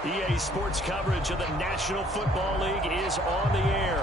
EA Sports coverage of the National Football League is on the air.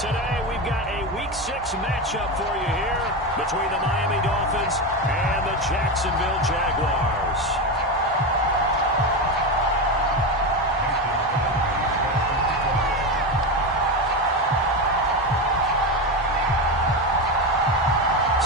Today, we've got a Week 6 matchup for you here between the Miami Dolphins and the Jacksonville Jaguars.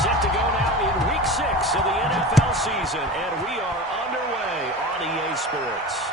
Set to go now in Week 6 of the NFL season, and we are underway on EA Sports.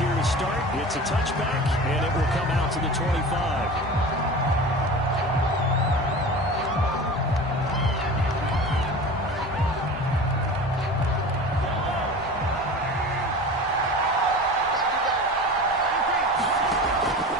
Here to start. It's a touchback, and it will come out to the 25.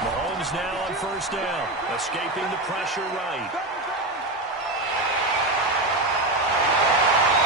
Mahomes now on first down, escaping the pressure right.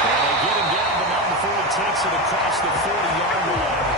And they get him down, but not before he takes it across the 40-yard line.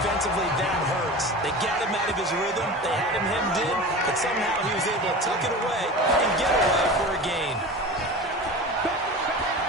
Defensively, that hurts. They got him out of his rhythm. They had him hemmed in, but somehow he was able to tuck it away and get away for a gain.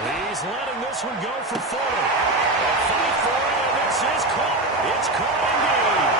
He's letting this one go for Fuller. A fight for it, and this is caught. It's caught indeed.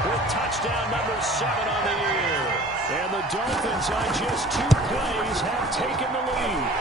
With touchdown number 7 on the year. And the Dolphins on just 2 plays have taken the lead.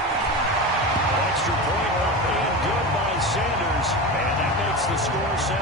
Extra point up and good by Sanders, and that makes the score 7-0.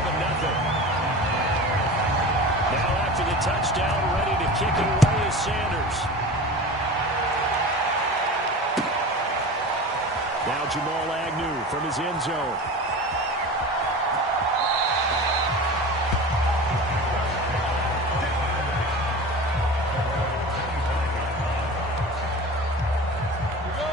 Now after the touchdown, ready to kick it away is Sanders. Now Jamal Agnew from his end zone.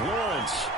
Lawrence.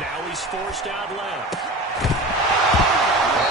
Now he's forced out left.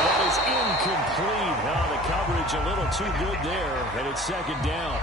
That is incomplete. Oh, the coverage a little too good there, and it's second down.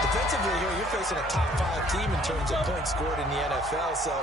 Defensively here, you're facing a top 5 team in terms of points scored in the NFL, so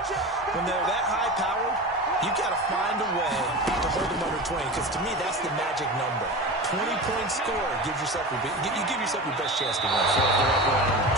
when they're that high-powered, you've got to find a way to hold them under 20, because to me, that's the magic number. 20 points scored gives yourself you give yourself your best chance to win. So if they're up around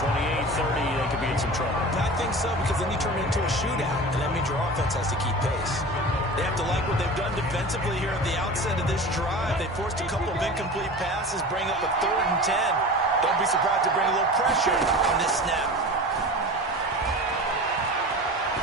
24, 28, 30, they could be in some trouble. I think so, because then you turn it into a shootout, and that means your offense has to keep pace. They have to like what they've done defensively here at the outset of this drive. They forced a couple of incomplete passes, bring up a 3rd and 10. Don't be surprised to bring a little pressure on this snap.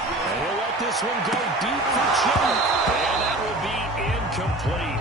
And he'll let this one go deep for Chip, and that will be incomplete.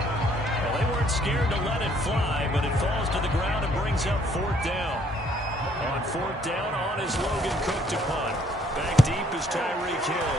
Well, they weren't scared to let it fly, but it falls to the ground and brings up 4th down. On 4th down, on is Logan Cook to punt. Back deep is Tyreek Hill.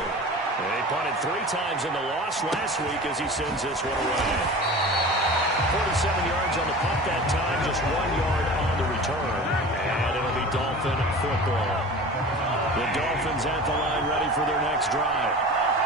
They punted 3 times in the loss last week as he sends this one away. 47 yards on the punt that time, just 1 yard on the return. And it'll be Dolphin football. The Dolphins at the line ready for their next drive.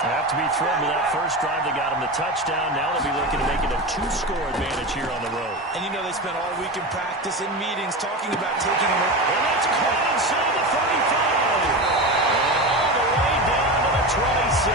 They have to be thrilled with that first drive. They got them the touchdown. Now they'll be looking to make it a 2-score advantage here on the road. And you know they spent all week in practice, in meetings, talking about taking them. And that's caught inside the 35. And all the way down to the 26.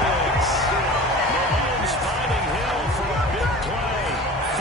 Mahomes finding Hill for a big play.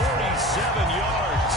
47 yards.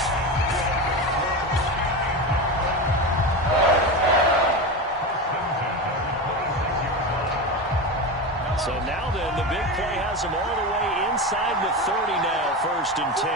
So now then, the big play has him all the way inside the 30 now, 1st and 10.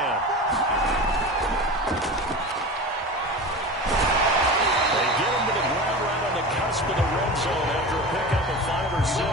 They get him to the ground right on the cusp of the red zone after a pickup of 5 or 6.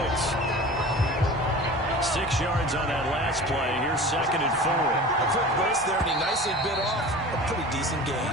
6 yards on that last play. Here's 2nd and 4. A quick burst there, and he nicely bit off a pretty decent gain.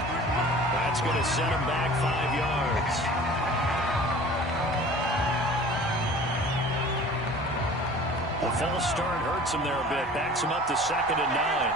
That's going to set him back 5 yards. The false start hurts him there a bit. Backs him up to 2nd and 9.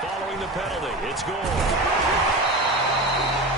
Following the penalty, it's goal.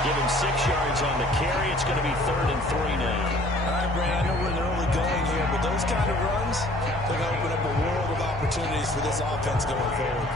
Give him 6 yards on the carry. It's going to be 3rd and 3 now. All right, Brad, I know where they're only going here, but those kind of runs, they're going to open up a world of opportunities for this offense going forward.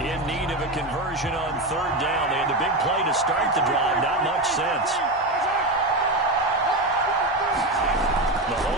In need of a conversion on 3rd down. They had the big play to start the drive. Not much sense.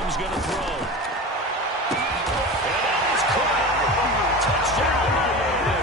Mahomes going to throw. And that is caught. Touchdown, Miami.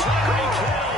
Tyreek Hill,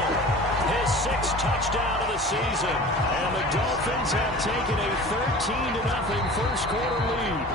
his 6th touchdown of the season. And the Dolphins have taken a 13-0 first quarter lead.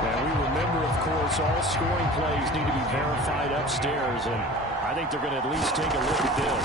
And we remember, of course, all scoring plays need to be verified upstairs. And I think they're going to at least take a look at this.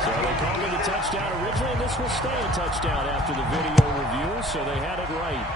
So they called it a touchdown originally, and this will stay a touchdown after the video review, so they had it right.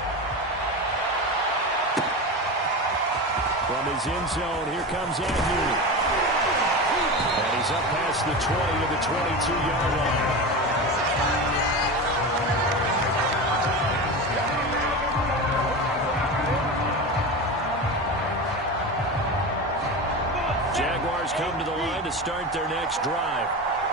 From his end zone, here comes Agnew. And he's up past the 20 to the 22-yard line. Jaguars come to the line to start their next drive.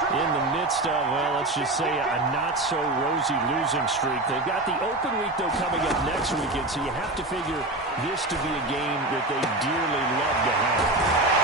In the midst of, well, let's just say a not-so-rosy losing streak. They've got the open week, though, coming up next weekend, so you have to figure this to be a game that they dearly love to have.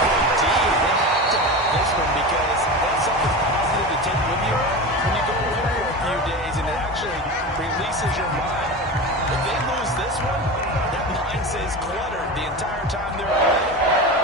Indeed, they have to have this one because that's something positive to take with you when you go away for a few days, and it actually releases your mind. If they lose this one, that mind stays cluttered the entire time they're away.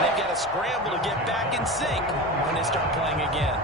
And they've got to scramble to get back in sync when they start playing again.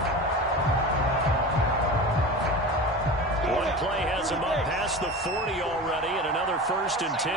One play has him up past the 40 already, and another 1st and 10.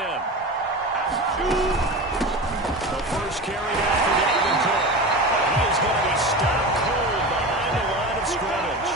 The first carry down for Dalvin Cook. And he is going to be stopped cold behind the line of scrimmage.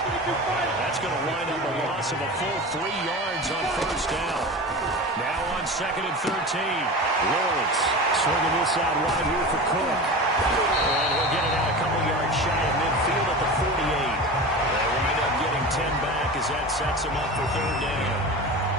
That's going to wind up a loss of a full 3 yards on 1st down. Now on 2nd and 13. Lawrence swinging this out wide here for Cook. And he'll get it out a couple yards shy of midfield at the 48. They wind up getting 10 back as that sets him up for 3rd down.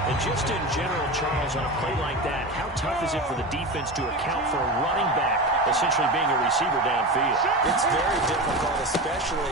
And just in general, Charles, on a play like that, how tough is it for the defense to account for a running back essentially being a receiver downfield? It's very difficult, especially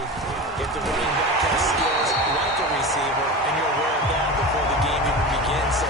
if the running back has skills like a receiver, and you're aware of that before the game even begins. So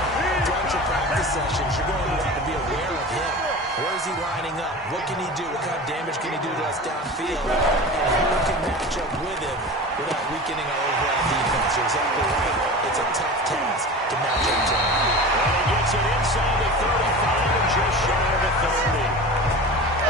throughout your practice sessions, you're going to want to be aware of him. Where is he lining up? What can he do? What kind of damage can he do to us downfield? And who can match up with him without weakening our overall defense? You're exactly right. It's a tough task to match up to him. And he gets it inside the 35 and just shy of the 30.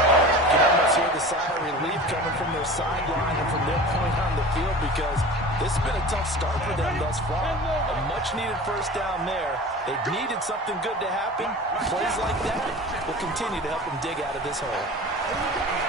You can almost hear the sigh of relief coming from their sideline and from their point on the field because this has been a tough start for them thus far. A much-needed 1st down there. They needed something good to happen. Plays like that will continue to help them dig out of this hole.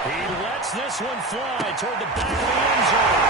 He lets this one fly toward the back of the end zone.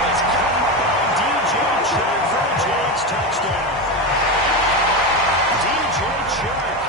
And it's caught by DJ Chark for a JAX touchdown. DJ Chark,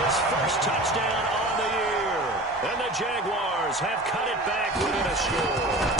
his 1st touchdown on the year. And the Jaguars have cut it back within a score.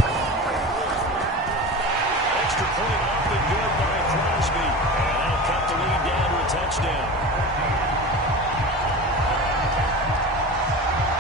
Extra point up and good by Crosby. And that'll cut the lead down to a touchdown.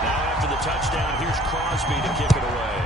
Now after the touchdown, here's Crosby to kick it away.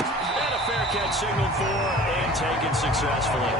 And a fair catch signaled for and taken successfully.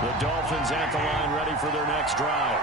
The Dolphins at the line ready for their next drive.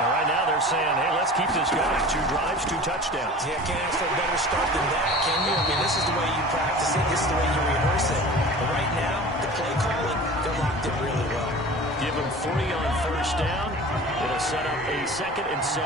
And right now they're saying, hey, let's keep this going. 2 drives, 2 touchdowns. Yeah, can't ask for a better start than that, can you? I mean, this is the way you practice it. This is the way you rehearse it. But right now, the play calling, they're locked in really well. Give them 3 on 1st down. It'll set up a 2nd and 7.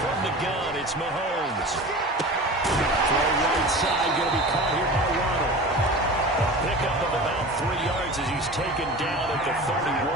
From the gun, it's Mahomes. Throw right side, going to be caught here by Waddle. A pickup of about 3 yards as he's taken down at the 31.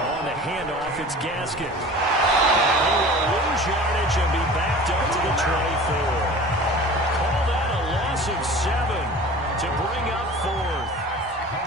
On the handoff, it's Gaskin. And he will lose yardage and be backed up to the 24. Call that a loss of 7 to bring up 4th.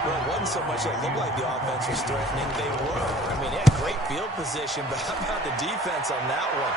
Well, it wasn't so much that it looked like the offense was threatening. They were. I mean, they had great field position, but how about the defense on that one?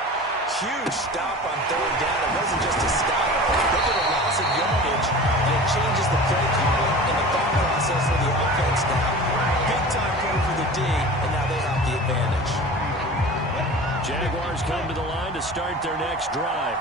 Huge stop on 3rd down. It wasn't just a stop. Look at the loss of yardage, and it changes the play calling and the thought process for the offense now. Big time play for the D, and now they have the advantage. Jaguars come to the line to start their next drive.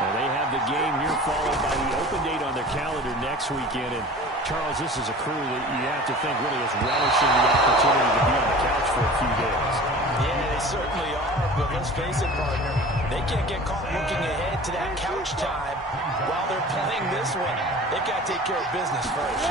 And they have the game here followed by the open date on their calendar next weekend. And Charles, this is a crew that you have to think really is relishing the opportunity to be on the couch for a few days. Yeah, they certainly are, but let's face it, partner, they can't get caught looking ahead to that couch time while they're playing this one. They've got to take care of business first.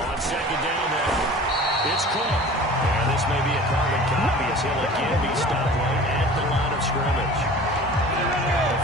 On second down now, it's Cook. And this may be a carbon copy as he'll again be stopped right at the line of scrimmage.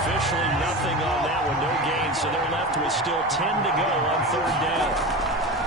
Officially nothing on that one, no gain, so they're left with still 10 to go on third down.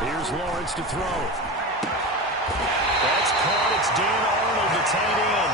Here's Lawrence to throw. That's caught. It's Dan Arnold, the tight end.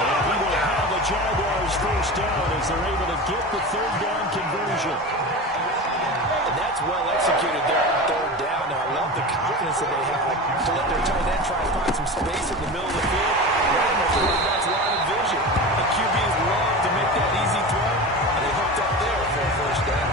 And he will have the Jaguars first down as they're able to get the third down conversion. And that's well executed there on third down. Now, I love the confidence that they have to let their tight end try to find some space in the middle of the field right in the quarterback's line of vision. The QBs love to make that easy throw, and they hooked up there for a first down.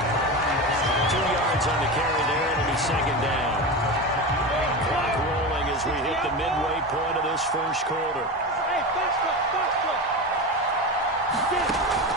2 yards on the carry there, and it'll be second down. Clock rolling as we hit the midway point of this first quarter.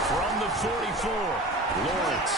From the 44, Lawrence.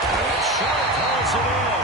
And Sharp calls it in.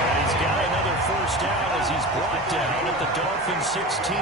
And he's got another first down as he's brought down at the Dolphins 16.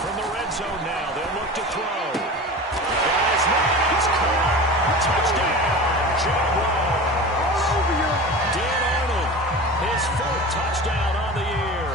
From the red zone now, they'll look to throw. Guys, it's caught. Touchdown, Jaguars. Dan Arnold, his fourth touchdown on the year.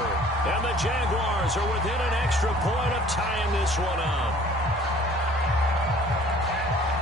And the Jaguars are within an extra point of tying this one up.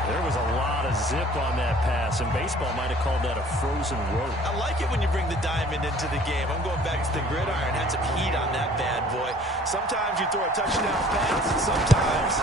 There was a lot of zip on that pass, and baseball might have called that a frozen rope. I like it when you bring the diamond into the game. I'm going back to the gridiron. Had some heat on that bad boy. Sometimes you throw a touchdown pass, and sometimes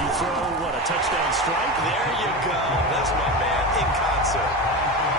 you throw, what, a touchdown strike? There you go. That's my man in concert.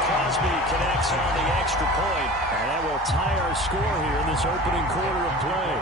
Crosby connects on the extra point, and that will tie our score here in this opening quarter of play.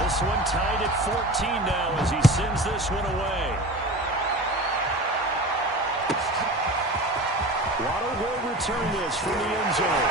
This one tied at 14 now as he sends this one away. Waddle will return this from the end zone.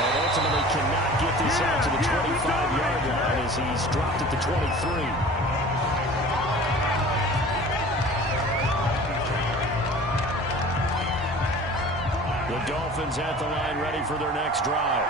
And ultimately cannot get this out to the 25-yard line as he's dropped at the 23. The Dolphins at the line ready for their next drive.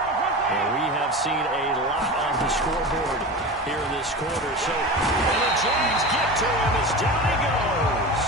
And we have seen a lot on the scoreboard here in this quarter. So, and the Jags get to him as down he goes.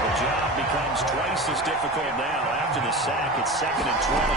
The job becomes twice as difficult now. After the sack, it's 2nd and 20.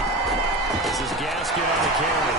This is Gaskin on the carry.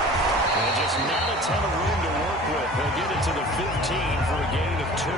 And just not a ton of room to work with. He'll get it to the 15 for a gain of 2.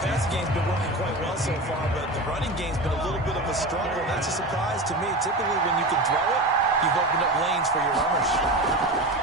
The passing game's been working quite well so far, but the running game's been a little bit of a struggle. That's a surprise to me. Typically, when you can throw it, you've opened up lanes for your runners.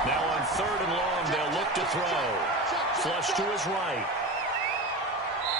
Now on 3rd and long, they'll look to throw. Flush to his right.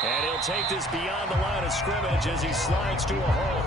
And he'll take this beyond the line of scrimmage as he slides to a hole.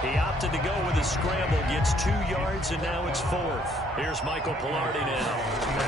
He opted to go with a scramble, gets 2 yards, and now it's 4th. Here's Michael Pilardi now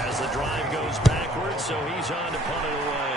as the drive goes backwards, so he's on to punt it away.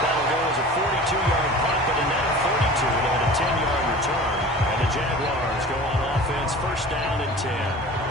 That'll go as a 42-yard punt, but a now 42 and a 10-yard return. And the Jaguars go on offense, first down and 10.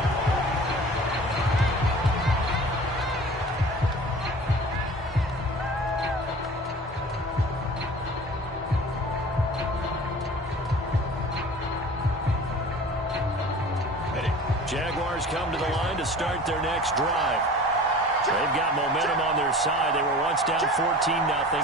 Jaguars come to the line to start their next drive. They've got momentum on their side. They were once down 14-0.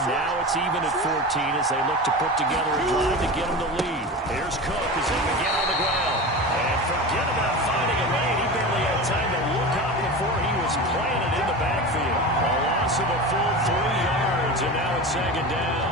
Now it's even at 14 as they look to put together a drive to get them the lead. Here's Cook as they begin on the ground. And forget about finding a lane. He barely had time to look up before he was planted in the backfield. A loss of a full 3 yards, and now it's 2nd down.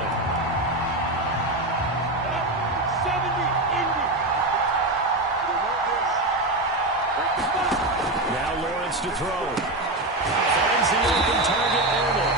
To throw. Finds the open target, Arnold.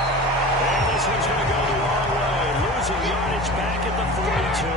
And this one's going to go the wrong way. Losing yardage back at the 42.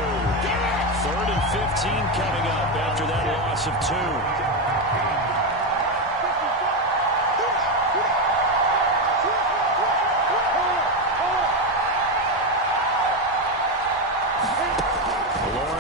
3rd and 15 coming up after that loss of 2.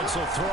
Lawrence will throw.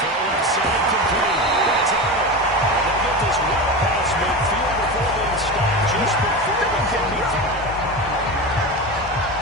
Throw left side complete. That's on it. And they get this well past midfield before being stopped just before the 35.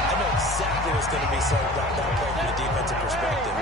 I know exactly what's going to be said about that play from a defensive perspective.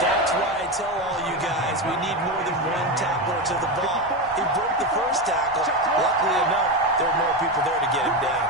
That's why I tell all you guys we need more than one tackler to the ball. He broke the first tackle. Luckily enough, there were more people there to get him down.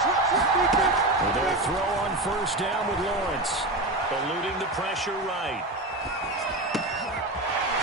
Well, their throw on first down with Lawrence. Eluding the pressure right.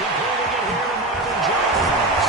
Completing it here to Marvin Jones.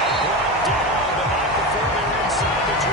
And brought down, but not before they're inside the 25.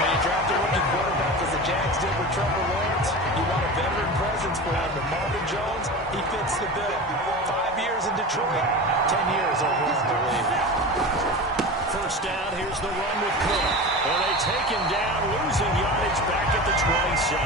When you draft a rookie quarterback as the Jags did with Trevor Lawrence, you want a veteran presence for him. But Marvin Jones, he fits the bill. 5 years in Detroit, 10 years over in the league. First down, here's the run with Cook. And they take him down, losing yardage back at the 27.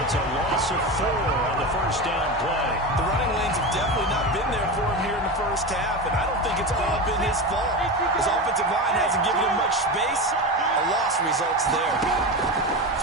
It's a loss of 4 on the first down play. The running lanes have definitely not been there for him here in the first half, and I don't think it's all been his fault. His offensive line hasn't given him much space. A loss results there.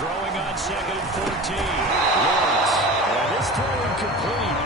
Throwing on 2nd and 14. Lawrence. And this throw incomplete.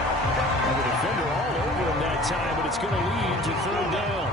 And the defender all over him that time, but it's going to lead to 3rd down.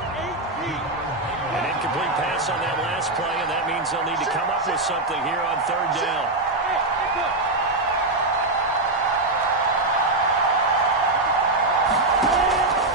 An incomplete pass on that last play, and that means they'll need to come up with something here on 3rd down.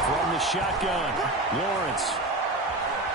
From the shotgun, Lawrence.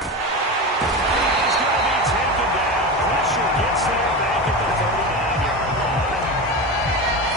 He's going to be taken down. Pressure gets there back at the 39-yard line.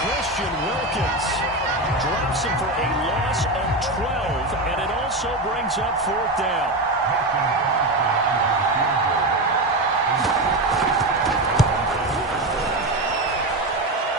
Christian Wilkins drops him for a loss of 12, and it also brings up 4th down.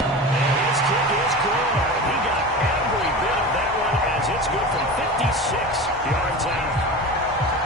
And his kick is good. He got every bit of that one as it's good from 56 yards out.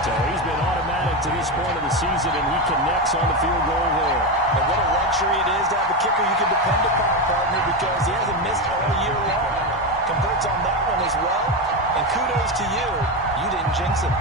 So he's been automatic to this point of the season, and he connects on the field goal there. And what a luxury it is to have a kicker you can depend upon, partner, because he hasn't missed all year long. Converts on that one as well. And kudos to you. You didn't jinx it.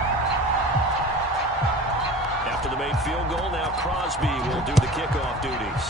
After the made field goal, now Crosby will do the kickoff duties.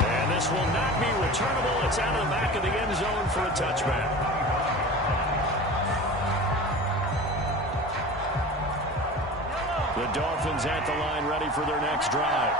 And this will not be returnable. It's out of the back of the end zone for a touchback. The Dolphins at the line ready for their next drive.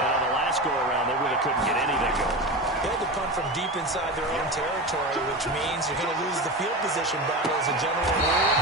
And on the last go-around, they really couldn't get anything going. They had to punt from deep inside their own territory, which means you're going to lose the field position battle as a general rule.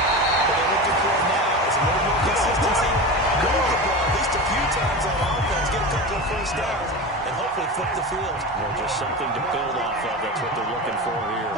What they're looking for now is a little more consistency. Move the ball at least a few times on offense, get a couple of first downs, and hopefully flip the field. Well, just something to build off of. That's what they're looking for here.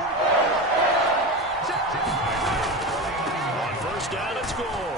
On first down and score.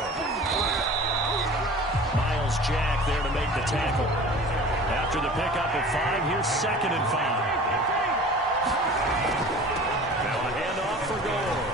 Miles Jack there to make the tackle. After the pickup of 5, here's 2nd and 5. Now a handoff for Gore.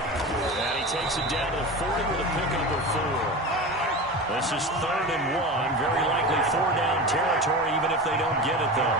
And he takes it down to the 40 with a pickup of 4. This is 3rd and 1. Very likely 4-down territory, even if they don't get it, though.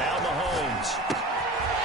Now Mahomes.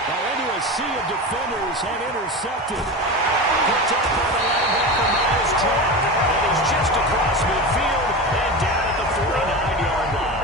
Now into a sea of defenders and intercepted. Picked up by the linebacker, Miles Jack. And he's just across midfield and down at the 49-yard line.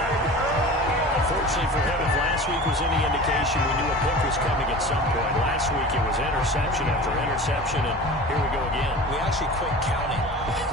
Unfortunately for him, if last week was any indication, we knew a pick was coming at some point. Last week it was interception after interception, and here we go again. We actually quit counting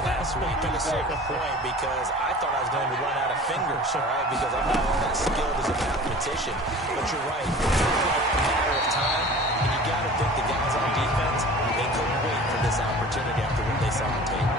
last week at a certain point because I thought I was going to run out of fingers, all right, because I'm not all that skilled as a mathematician. But you're right. It's like a matter of time, and you got to think the guys on defense, they couldn't wait for this opportunity after what they saw on tape.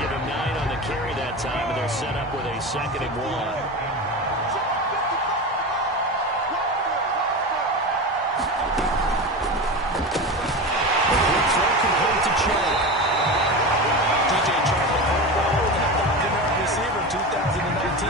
Give him 9 on the carry that time, and they're set up with a 2nd and 1.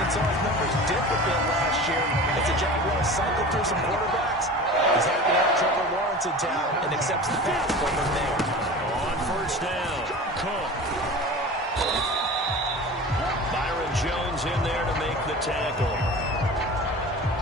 Saw his numbers dip a bit last year as the Jaguars cycled through some quarterbacks. He's happy to have Trevor Lawrence in town and accepts the pass from him there. On first down, Cook. Byron Jones in there to make the tackle.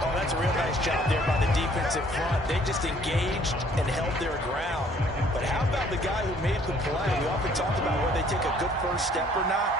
Oh, that's a real nice job there by the defensive front. They just engaged and held their ground. But how about the guy who made the play? We often talk about whether they take a good first step or not.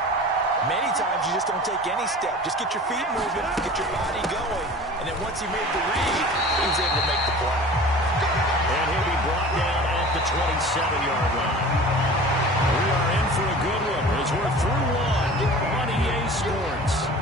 Many times you just don't take any step. Just get your feet moving, get your body going, and then once he made the read, he was able to make the play. And he'll be brought down at the 27-yard line. We are in for a good one as we're through one on EA Sports.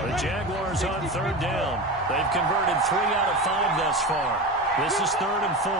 The Jaguars on third down. They've converted 3 out of 5 thus far. This is 3rd and 4.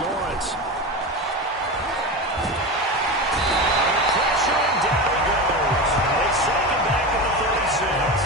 Lawrence. Pressure and down he goes. They sack him back at the 36.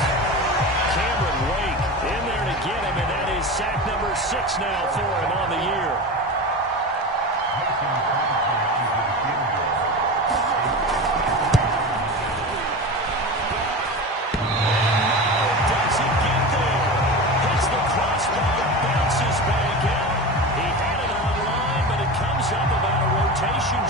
Cameron Wake in there to get him, and that is sack number 6 now for him on the year.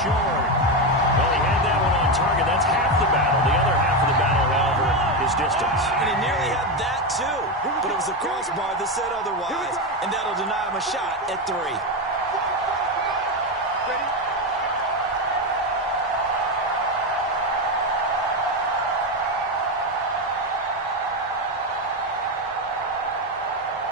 Short. Well, he had that one on target. That's half the battle. The other half of the battle, however, is distance. And he nearly had that, too. But it was a crossbar that said otherwise, and that'll deny him a shot at 3.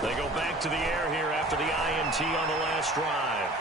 They go back to the air here after the INT on the last drive.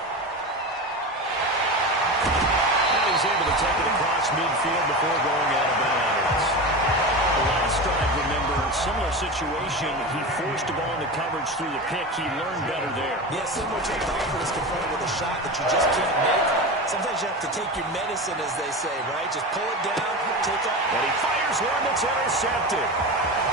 And he's able to take it across midfield before going out of bounds. The last drive, remember, similar situation. He forced the ball into coverage through the pick. He learned better there. Yeah, similar to the offense confronted with a shot that you just can't make. Sometimes you have to take your medicine, as they say, right? Just pull it down, take off. And he fires one that's intercepted.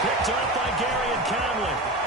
Picked up by Gary and Conley.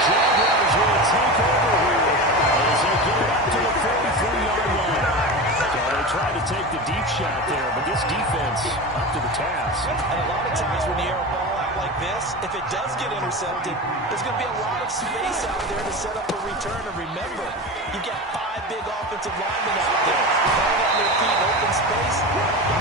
Jaguars will take over here as they get it up to the 43-yard line. So they tried to take the deep shot there, but this defense up to the task. And a lot of times when you air a ball out like this, if it does get intercepted, there's going to be a lot of space out there to set up a return. And remember, you've got 5 big offensive linemen out there. Falling on their feet, open space.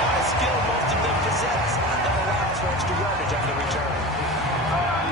Not a skill most of them possess. That allows for extra yardage on the return.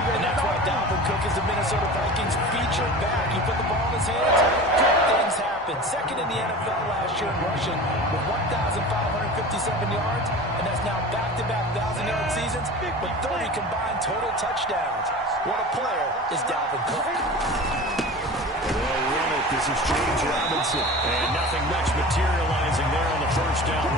And that's why Dalvin Cook is the Minnesota Vikings featured back. You put the ball in his hands, good things happen. Second in the NFL last year in rushing with 1,557 yards, and that's now back-to-back 1,000-yard seasons with 30 combined total touchdowns. What a player is Dalvin Cook. Well, run it. This is James Robinson. And nothing much materializing there on the first down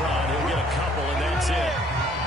run. He'll get a couple, and that's it.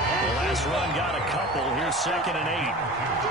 The last run got a couple. Here's 2nd and 8.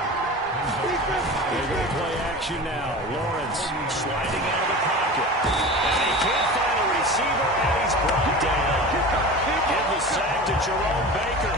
They're going to play action now. Lawrence sliding out of the pocket. And he can't find a receiver, and he's brought down. Give the sack to Jerome Baker.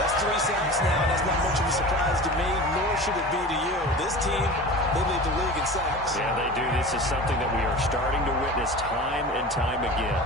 That's 3 sacks now, and that's not much of a surprise to me, nor should it be to you. This team, they lead the league in sacks. Yeah, they do. This is something that we are starting to witness time and time again.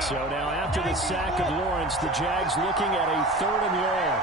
So now after the sack of Lawrence, the Jags looking at a 3rd and long.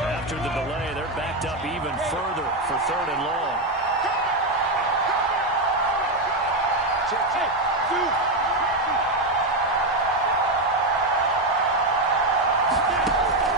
After the delay, they're backed up even further for 3rd and long.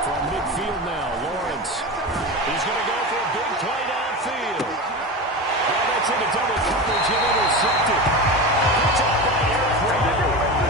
From midfield now, Lawrence. He's going to go for a big play downfield. And that's into double coverage and intercepted. Picked up by Eric Rowe.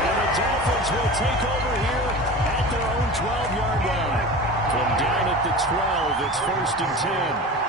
And the Dolphins will take over here at their own 12-yard line. From down at the 12, it's 1st and 10.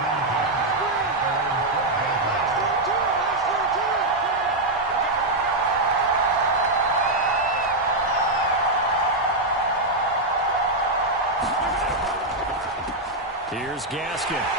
Here's Gaskin. And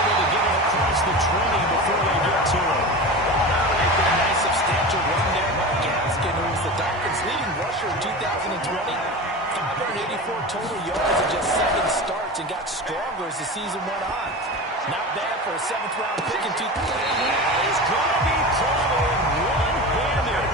able to get it across the 20 before they get to him. A nice substantial run there by Gaskin, who the Dolphins' leading rusher in 2020. 584 total yards in just 7 starts and got stronger as the season went on. Not bad for a 7th-round pick in 2020. It's going to be thrown one-handed.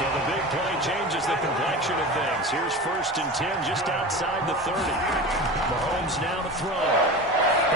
So the big play changes the complexion of things. Here's 1st and 10 just outside the 30. Mahomes now to throw.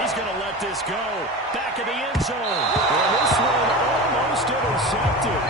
He's going to let this go. Back in the end zone. Well, this one almost intercepted.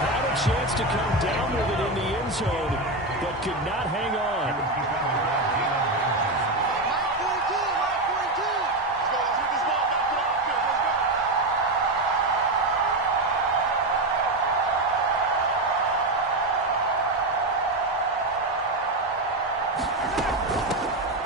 Had a chance to come down with it in the end zone, but could not hang on.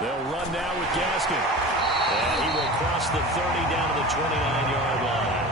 They'll run now with Gaskin. And he will cross the 30 down to the 29-yard line.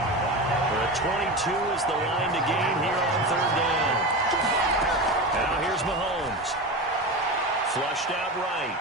The 22 is the line to gain here on 3rd down. Now here's Mahomes. Flushed out right.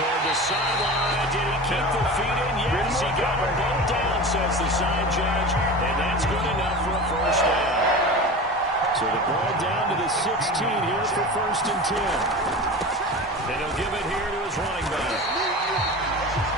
Toward the sideline. Did he keep the feet in? Yes, he got them both down, says the side judge. And that's good enough for a 1st down. So the ball down to the 16 here for 1st and 10. And he'll give it here to his running back.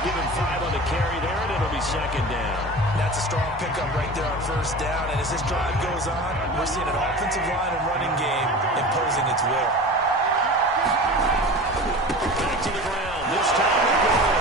Give him 5 on the carry there, and it'll be 2nd down. That's a strong pickup right there on 1st down. And as this drive goes on, we're seeing an offensive line and running game imposing its will. Back to the ground. This time the goal.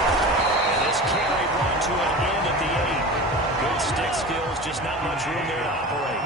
And this carry brought to an end at the 8. Good stick skills, just not much room there to operate.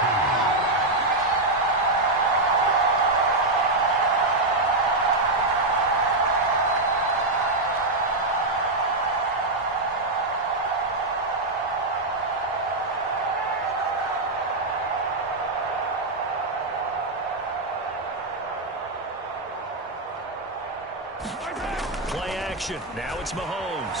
Play action. Now it's Mahomes.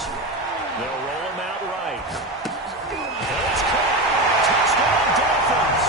They'll roll him out right. That's caught. Touchdown, Dolphins.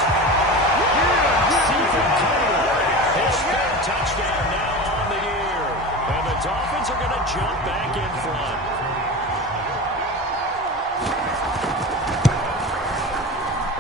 Stephen Carter. His 3rd touchdown now on the year. And the Dolphins are going to jump back in front.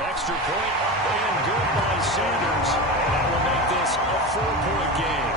Extra point up and good by Sanders. That will make this a 4-point game.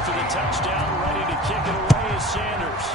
To the touchdown, ready to kick it away is Sanders.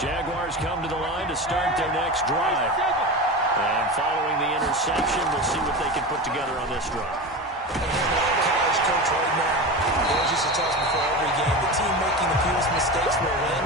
Jaguars come to the line to start their next drive. And following the interception, we'll see what they can put together on this drive. College coach right now, they used to tell us before every game, the team making the fewest mistakes will win.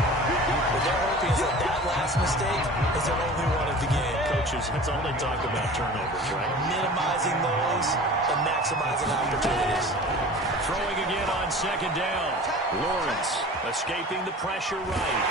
What they're hoping is that last mistake is their only one of the game. Coaches, that's all they talk about, turnovers, right? Minimizing those and maximizing opportunities. Throwing again on 2nd down. Lawrence escaping the pressure right.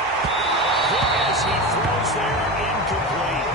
As he throws there, incomplete.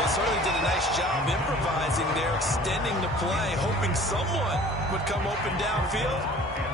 They certainly did a nice job improvising there, extending the play, hoping someone would come open downfield,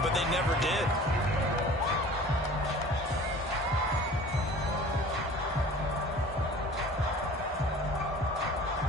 but they never did.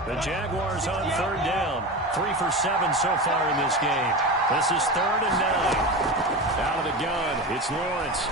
The Jaguars on 3rd down. 3 for 7 so far in this game. This is 3rd and 9. Out of the gun, it's Lawrence.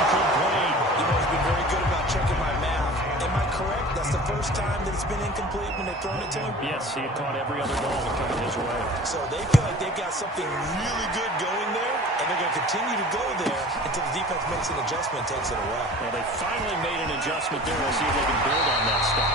Incomplete. You know, he's been very good about checking my math. Am I correct? That's the first time that it's been incomplete when they've thrown it to him? Yes, he had caught every other ball that coming his way. So they feel like they've got something really good going there, and they're going to continue to go there until the defense makes an adjustment and takes it away. Well, they finally made an adjustment there. We'll see if they can build on that stop.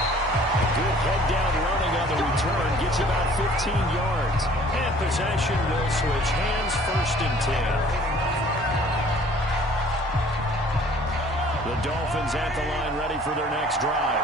Good head-down running on the return. Gets about 15 yards. And possession will switch hands, 1st and 10. The Dolphins at the line ready for their next drive.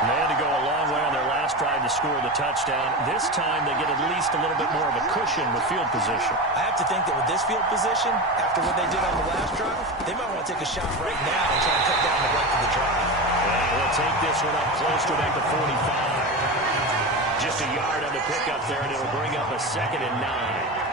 And they had to go a long way on their last drive to score the touchdown. This time they get at least a little bit more of a cushion with field position. I have to think that with this field position, after what they did on the last drive, they might want to take a shot right now and try to cut down the length of the drive. Yeah, they'll take this one up close to about the 45. Just a yard on the pickup there, and it'll bring up a 2nd and 9.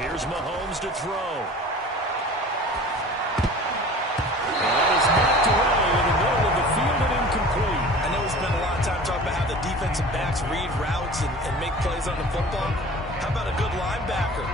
Here's Mahomes to throw. And that is knocked away in the middle of the field and incomplete. I know we spent a lot of time talking about how the defensive backs read routes and make plays on the football. How about a good linebacker?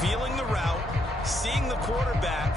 Feeling the route, seeing the quarterback,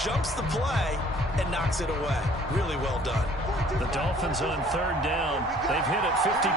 jumps the play, and knocks it away. Really well done. The Dolphins on third down. They've hit it 50%,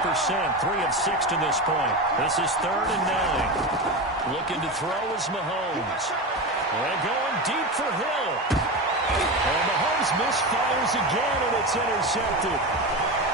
3 of 6 to this point. This is 3rd and 9. Looking to throw is Mahomes. They're going deep for Hill. And Mahomes misfires again, and it's intercepted.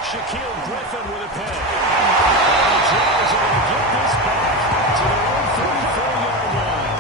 Shaquille Griffin with a pick. And the Jags are going to get this back to their own 34-yard line.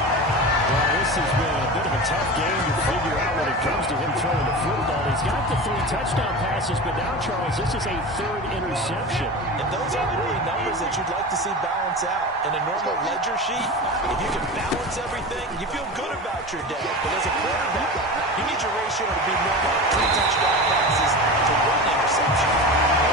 Well, this has been a bit of a tough game to figure out when it comes to him throwing the football. He's got the 3 touchdown passes, but now, Charles, this is a 3rd interception. And those are really numbers that you'd like to see balance out. In a normal ledger sheet, if you can balance everything, you feel good about your day. But as a quarterback, you need your ratio to be more like 3 touchdown passes to 1 interception.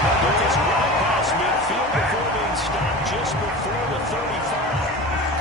There is right past midfield before being stopped just before the 35.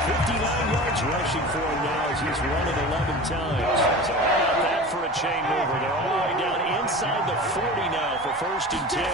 59 yards rushing for him now as he's run it 11 times. So how about that for a chain mover? They're all the way down inside the 40 now for 1st and 10.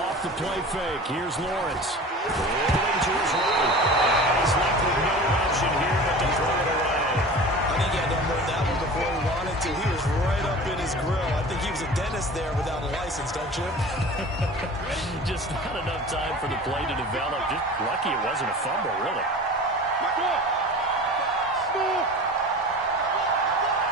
Off the play fake. Here's Lawrence. Rolling to his right. And he's left with no option here but to throw it away. I think he had to unload that one before he wanted to. He was right up in his grill. I think he was a dentist there without a license, don't you? Just not enough time for the play to develop. Just lucky it wasn't a fumble, really.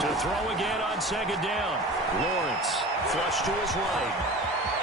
To throw again on 2nd down. Lawrence flush to his right.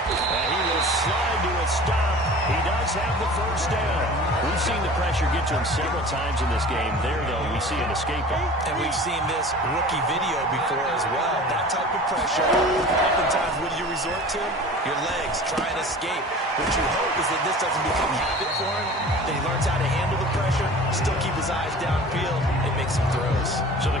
And he will slide to a stop. He does have the 1st down. We've seen the pressure get to him several times in this game. There, though, we see an escape. And we've seen this rookie video before as well. That type of pressure, oftentimes, what do you resort to? Your legs, try and escape. What you hope is that this doesn't become a habit for him, that he learns how to handle the pressure, still keep his eyes downfield, and make some throws. So the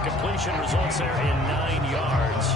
completion results there in 9 yards.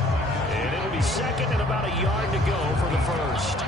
And it'll be 2nd and about a yard to go for the 1st.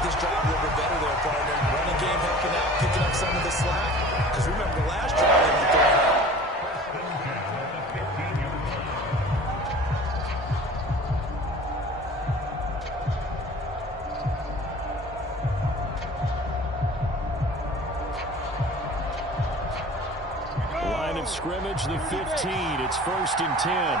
Scrimmage the 15. It's 1st and 10.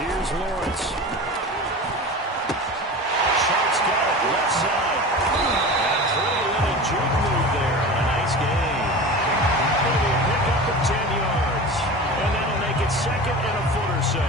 Here's Lawrence. Sharks got it left side. And through in a juke move there. A nice game. Maybe a pickup of 10 yards. And that'll make it 2nd and a foot or so.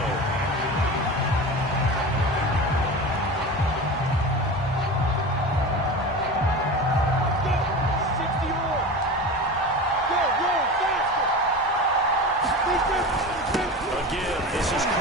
Again, this is Cook.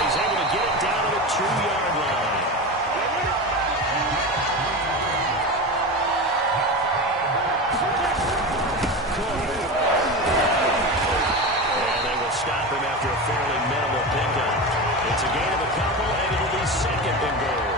He's able to get it down to the 2-yard line. Cook. And they will stop him after a fairly minimal pickup. It's a gain of a couple, and it'll be 2nd and goal.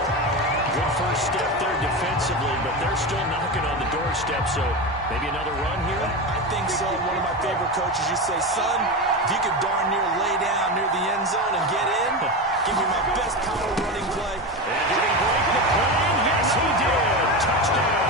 Good first step there defensively, but they're still knocking on the doorstep, so maybe another run here? I think so. One of my favorite coaches used to say, son, if you could darn near lay down near the end zone and get in, give me my best power running play. And did he break the plane? Yes, he did. Touchdown.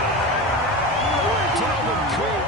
Dalvin Cook,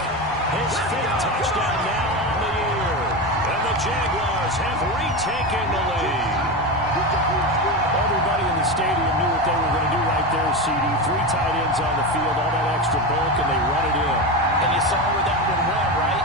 his 5th touchdown now on the year. And the Jaguars have retaken the lead. Everybody in the stadium knew what they were going to do right there, CD. 3 tight ends on the field, all that extra bulk, and they run it in. And you saw where that one went, right?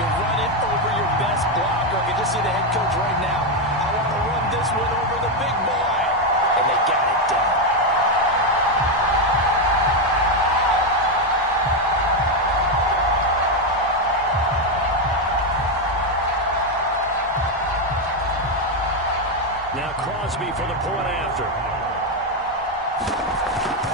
You run it over your best blocker. I can just see the head coach right now. I want to run this one over the big boy. And they got it done.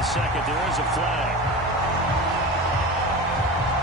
a second. There is a flag.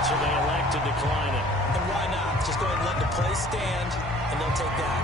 So they elect to decline it. And why not? Just go ahead and let the play stand, and they'll take that.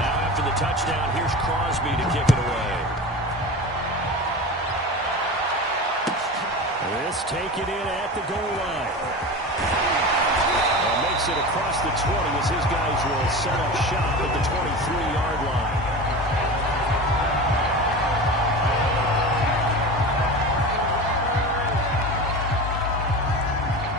Now after the touchdown, here's Crosby to kick it away. This taken in at the goal line. And makes it across the 20 as his guys will set up shop at the 23-yard line.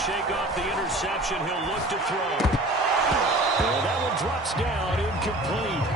Shake off the interception. He'll look to throw. And that one drops down, incomplete.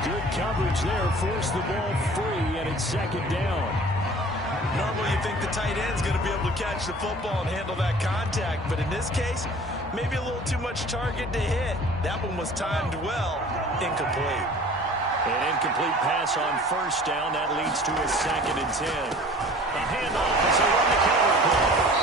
Good coverage there. Forced the ball free, and it's second down. Normally you think the tight end's going to be able to catch the football and handle that contact, but in this case, maybe a little too much target to hit. That one was timed well. Incomplete. An incomplete pass on first down. That leads to a 2nd and 10. A handoff as they run the counter play.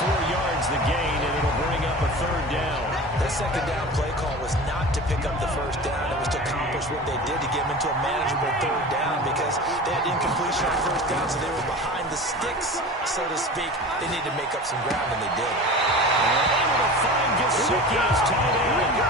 4 yards the gain, and it'll bring up a 3rd down. That 2nd down play call was not to pick up the 1st down. It was to accomplish what they did to get them into a manageable 3rd down because they had incompletion on 1st down, so they were behind the sticks, so to speak. They needed to make up some ground, and they did. Able to find Gesicki as tight end.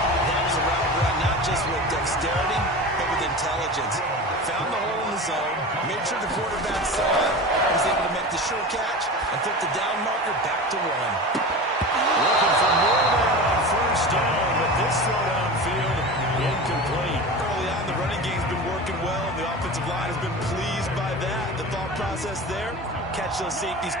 That was a route run, not just with dexterity, but with intelligence. Found the hole in the zone, made sure the quarterback saw it, was able to make the sure catch, and flip the down marker back to 1. Looking for more there on 1st down, but this throw downfield, incomplete. Early on, the running game's been working well, and the offensive line has been pleased by that. The thought process there, catch those safeties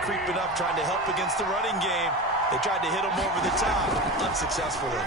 creeping up, trying to help against the running game. They tried to hit them over the top, unsuccessfully.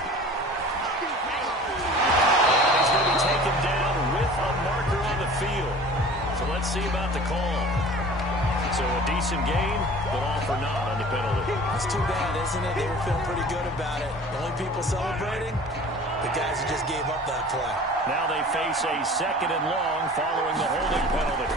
He's going to be taken down with a marker on the field. So let's see about the call. So a decent gain, but all for naught on the penalty. It's too bad, isn't it? They were feeling pretty good about it. The only people celebrating, the guys who just gave up that play. Now they face a 2nd and long following the holding penalty.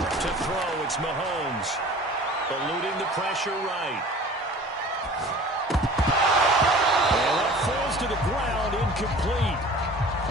To throw, it's Mahomes. Eluding the pressure right. And that falls to the ground, incomplete.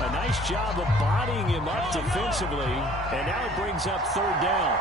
A nice job of bodying him up defensively, and now it brings up 3rd down.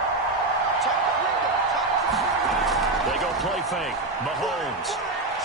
They go play fake. Mahomes.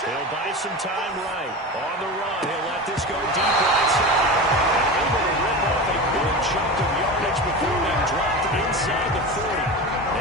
He'll buy some time right. On the run, he'll let this go deep right side. Able to rip off a big chunk of yardage before being dropped inside the 40.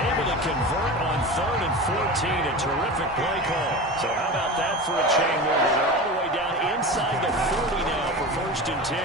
Able to convert on 3rd and 14. A terrific play call. So how about that for a chain mover? They're all the way down inside the 40 now for 1st and 10.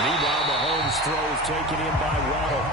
Meanwhile, Mahomes' throw is taken in by Waddle.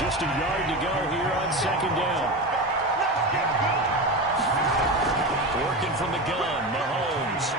Just a yard to go here on 2nd down. Working from the gun, Mahomes.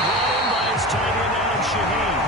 Brought in by his tight end, Adam Shaheen.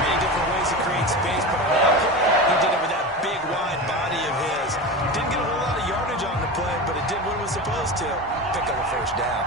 Many different ways to create space, but on that play, he did it with that big, wide body of his. Didn't get a whole lot of yardage on the play, but it did what it was supposed to. Pick up a 1st down.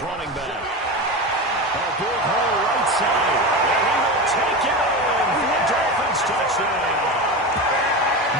Running back. A big hole right side. And he will take it in for a Dolphins touchdown.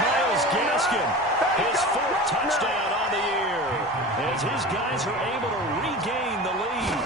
Myles Gaskin, his 4th touchdown on the year, as his guys are able to regain the lead.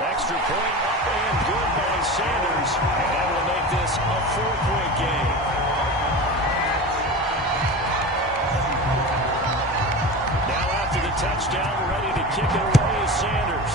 Extra point up and good by Sanders. And that will make this a 4-point game. Touchdown, ready to kick it away is Sanders.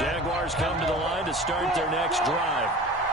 Jaguars come to the line to start their next drive.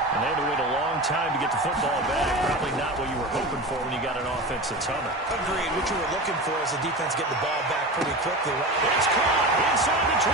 And they had to wait a long time to get the football back. Probably not what you were hoping for when you got an offensive tunnel. Agreed. What you were looking for is the defense getting the ball back pretty quickly. It's caught inside the 25.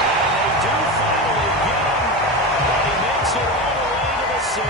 And they do finally get him. But he makes it all the way to the 6.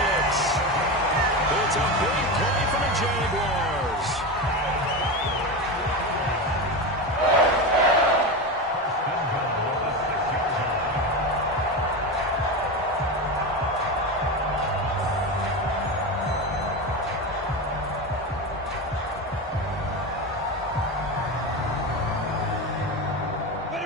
It's a big play for the Jaguars.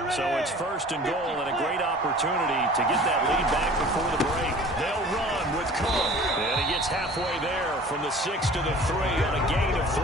So it's first and goal and a great opportunity to get that lead back before the break. They'll run with Cook. And he gets halfway there from the 6 to the 3 on a gain of 3.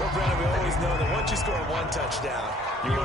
Well, Brandon, we always know that once you score one touchdown, you're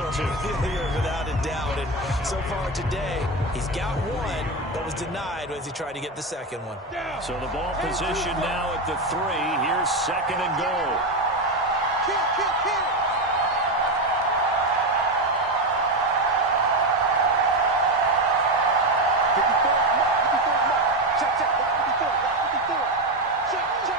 without a doubt. And so far today, he's got one, but was denied as he tried to get the second one. So the ball position now at the 3. Here's second and goal.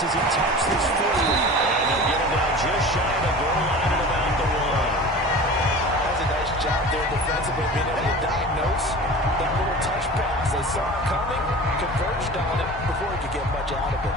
As he taps this forward. And they'll get him down just shy of the goal line at about the 1. That's a nice job there defensively, being able to diagnose that little touch pass. They saw it coming, converged on it before he could get much out of it.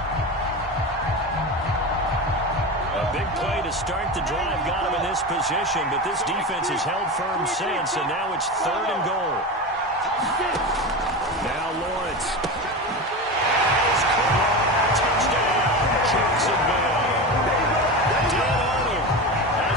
A big play to start the drive got him in this position, but this defense has held firm since, and now it's third and goal. Now Lawrence.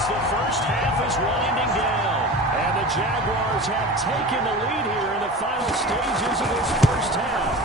The first half is winding down, and the Jaguars have taken the lead here in the final stages of this first half.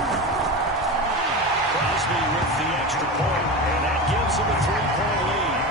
Crosby with the extra point, and that gives them a 3-point lead.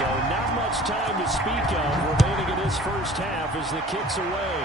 So not much time to speak of remaining in this first half as the kick's away.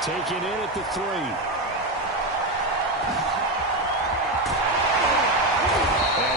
Taken in at the 3.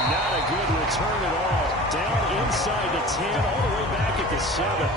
Not a good return at all. Down inside the 10, all the way back at the 7.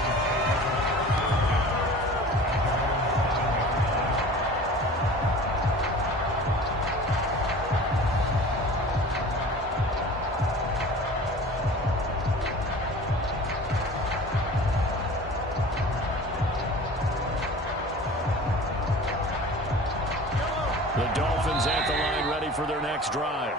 The Dolphins at the line ready for their next drive.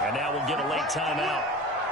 And now we'll get a late timeout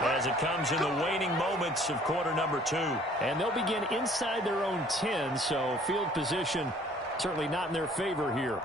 as it comes in the waning moments of quarter number 2. And they'll begin inside their own 10, so field position certainly not in their favor here.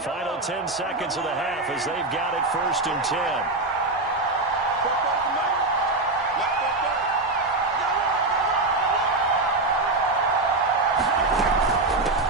Final 10 seconds of the half as they've got it first and 10.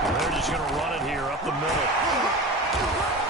They're just going to run it here up the middle.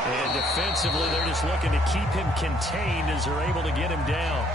And defensively, they're just looking to keep him contained as they're able to get him down.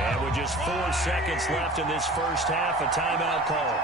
And with just 4 seconds left in this first half, a timeout call.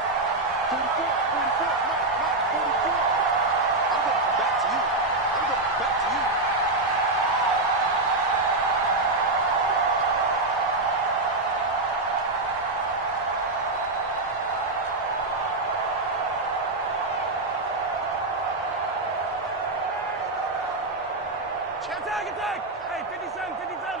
Attack! Hey, 57, 57.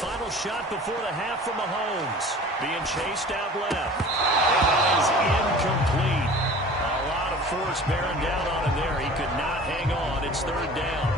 Final shot before the half from Mahomes. Being chased out left. And that is incomplete. A lot of force bearing down on him there. He could not hang on. It's third down.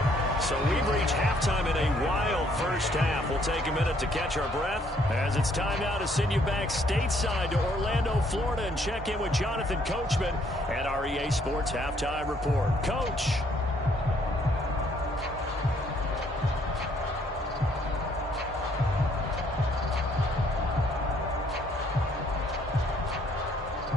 So we've reached halftime in a wild first half. We'll take a minute to catch our breath as it's time now to send you back stateside to Orlando, Florida, and check in with Jonathan Coachman at our EA Sports Halftime Report. Coach.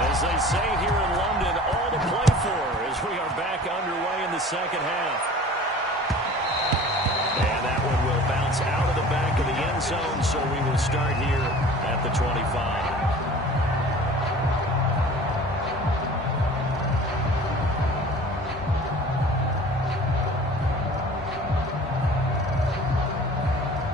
As they say here in London, all to play for as we are back underway in the second half. zone, so we will start here at the 25.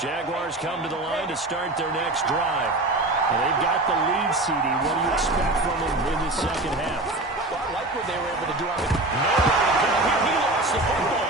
Jaguars come to the line to start their next drive. And they've got the lead, CD. What do you expect from them in the second half? Well, I like what they were able to do on the... Nowhere to go here. He lost the football.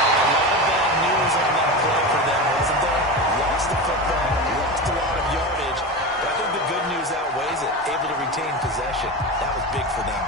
A lot of bad news on that play for them, wasn't there? Lost the football, lost a lot of yardage. But I think the good news outweighs it. Able to retain possession. That was big for them.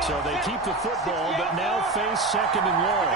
So they keep the football, but now face second and long.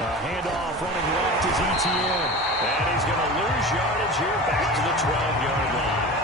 A handoff running left is ETN. And he's going to lose yardage here back to the 12-yard line.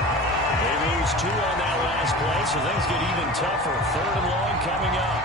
They lose 2 on that last play, so things get even tougher. 3rd and long coming up.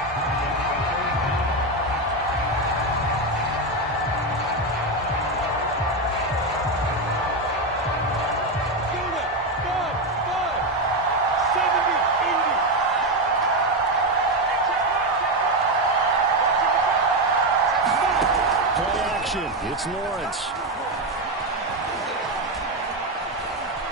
It's Lawrence.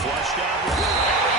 Flushed out. He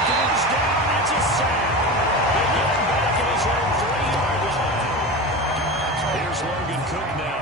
goes down. It's a sack. They get him back at his own 3-yard line. Here's Logan Cook now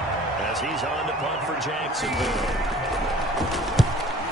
as he's on to punt for Jacksonville.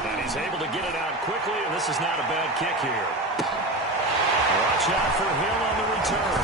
And He's able to get it out quickly, and this is not a bad kick here. Watch out for Hill on the return.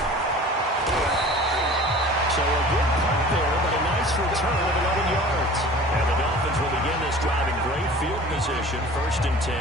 So a good punt there, but a nice return of 11 yards. And the Dolphins will begin this drive in great field position, 1st and 10.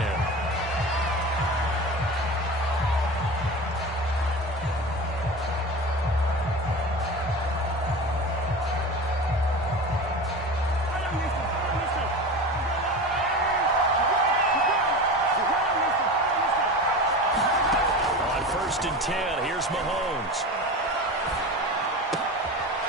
Here's Mahomes.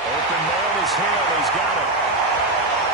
Open man is Hill. He's got it.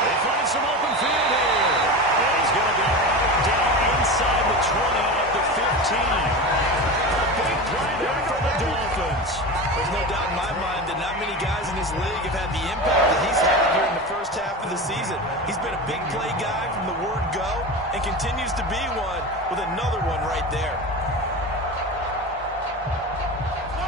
They find some open field here. And he's going to be marked down inside the 20 at the 15. A big play there for the Dolphins. There's no doubt in my mind that not many guys in this league have had the impact that he's had here in the first half of the season. He's been a big play guy from the word go and continues to be one with another one right there.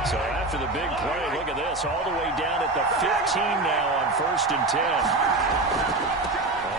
So after the big play, look at this, all the way down at the 15 now on 1st and 10.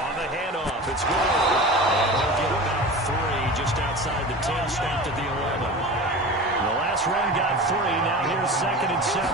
On the handoff, it's good. And he'll get about 3 just outside the 10, snapped at the 11. The last run got 3, now here's 2nd and 7.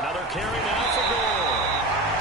Another carry now for Gore.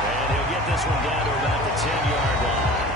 And he'll get this one down to about the 10-yard line.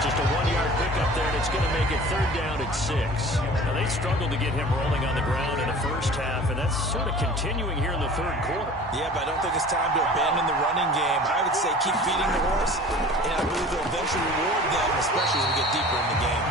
Just a 1-yard pickup there, and it's going to make it 3rd down at 6. Now, they struggled to get him rolling on the ground in the first half, and that's sort of continuing here in the 3rd quarter. Yeah, but I don't think it's time to abandon the running game. I would say keep feeding the horse, and I believe they'll eventually reward them, especially as we get deeper in the game.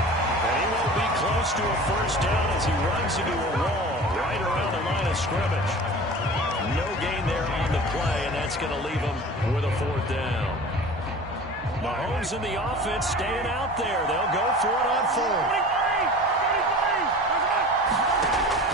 And he won't be close to a 1st down as he runs into a wall right around the line of scrimmage. No gain there on the play, and that's going to leave him with a 4th down. Mahomes in the offense staying out there. They'll go for it on 4th.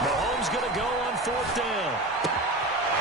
Mahomes going to go on 4th down.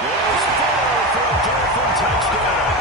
There's 4 for a Dolphin touchdown.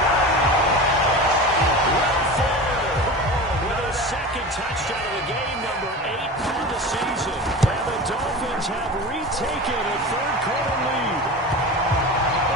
Right there with a 2nd touchdown of the game, number 8 on the season. And the Dolphins have retaken a 3rd quarter lead.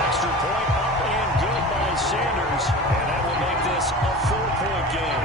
Extra point up and good by Sanders, and that will make this a 4-point game.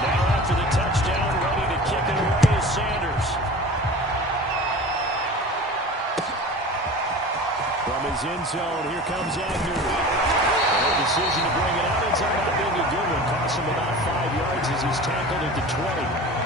Now after the touchdown, ready to kick it away is Sanders. From his end zone, here comes Agnew. And a decision to bring it out. It's not being a good one. Costs him about 5 yards as he's tackled at the 20.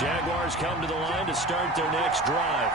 Jaguars come to the line to start their next drive.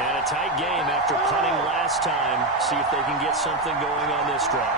And a tight game after punting last time. See if they can get something going on this drive.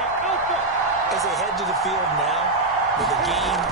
As they head to the field now, with the game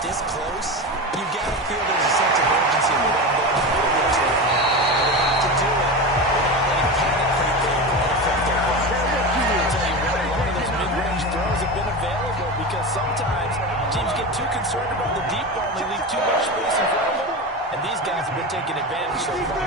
this close, you've got to feel there's a sense of urgency with them going to the next round. They have to do it without letting panic creep in and affect their play. I'll tell you what, a lot of those mid-range throws have been available because sometimes teams get too concerned about the deep ball and they leave too much space in front of them. And these guys have been taking advantage so far.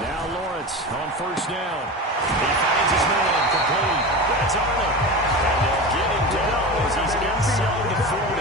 Now Lawrence on 1st down. He finds his man complete. That's Arnold. And they'll get him down as he's inside the 40.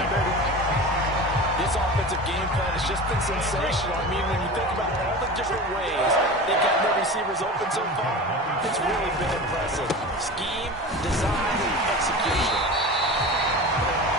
This offensive game plan has just been sensational. I mean, when you think about all the different ways they've got their receivers open so far, it's really been impressive. Scheme, design, execution.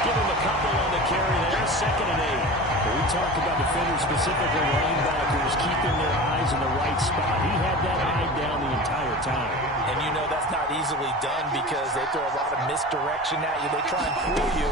Give him a couple on the carry there. 2nd and 8. We talked about defenders, specifically linebackers, keeping their eyes in the right spot. He had that eye down the entire time. And you know that's not easily done because they throw a lot of misdirection at you. They try and fool you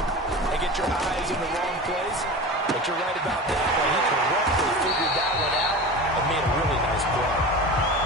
and get your eyes in the wrong place. But you're right about that one. He correctly figured that one out and made a really nice play.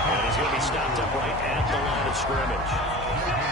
And he's going to be stopped up right at the line of scrimmage.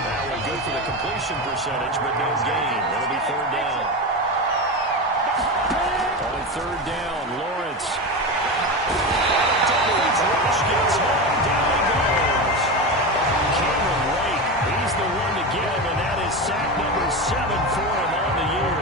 That one good for the completion percentage, but no gain. That'll be 3rd down. On 3rd down, Lawrence. Rush gets home, down he goes. Cameron Wright, he's the one to get him, and that is sack number 7 for him on the year.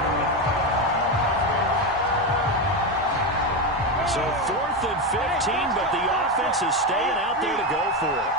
So 4th and 15, but the offense is staying out there to go for it.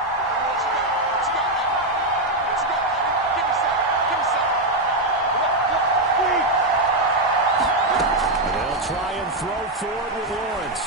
Try and throw forward with Lawrence.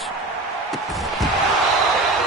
And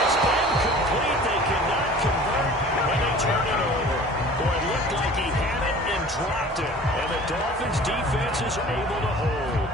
it's incomplete. They cannot convert, and they turn it over. Boy, it looked like he had it, dropped it. And the Dolphins defense is able to hold.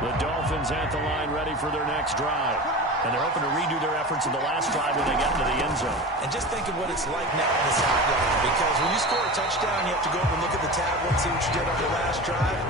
The Dolphins at the line ready for their next drive. And they're hoping to redo their efforts in the last drive when they got into the end zone. And just think of what it's like now on the sideline. Because when you score a touchdown, you have to go over and look at the tablet and see what you did on the last drive.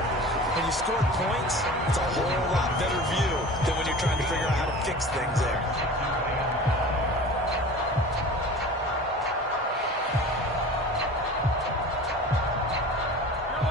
When you scored points, it's a whole lot better view than when you're trying to figure out how to fix things there.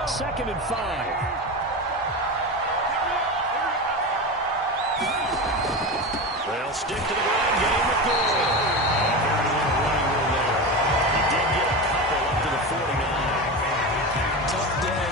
Second and 5. They'll stick to the ground game with goal. Very little running room there. He did get a couple up to the 49. Tough day,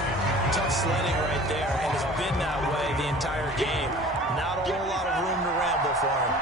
tough sledding right there, and it's been that way the entire game. Not a whole lot of room to ramble for him.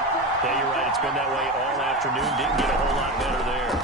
Yeah, you're right. It's been that way all afternoon. Didn't get a whole lot better there.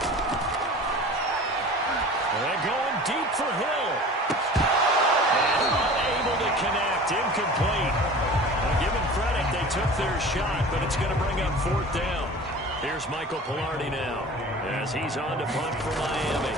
And they're going deep for Hill. And unable to connect. Incomplete. Give them credit, they took their shot, but it's going to bring up fourth down. Here's Michael Pilardi now, as he's on to punt for Miami.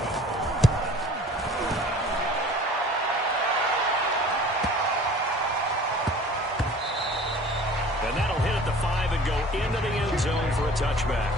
And that'll hit at the 5 and go into the end zone for a touchback.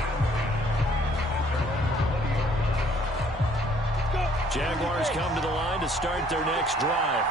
Jaguars come to the line to start their next drive.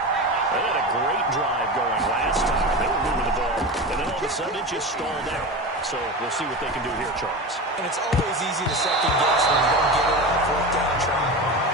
They had a great drive going last time. They were moving the ball, and then all of a sudden it just stalled out. So we'll see what they can do here, Charles. And it's always easy to second guess when you don't get it on a fourth down try.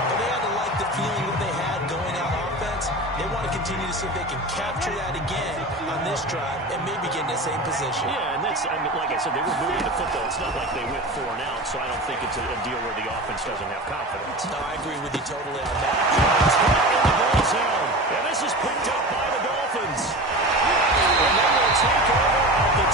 But they had to like the feeling that they had going out offense. They want to continue to see if they can capture that again on this drive and maybe get in the same position. Yeah, and that's, I mean, like I said, they were moving the football. It's not like they went 4 and out, so I don't think it's a deal where the offense doesn't have confidence. No, I agree with you totally on that. It's hit in the ball zone, and this is picked up by the Dolphins. And they will take over at the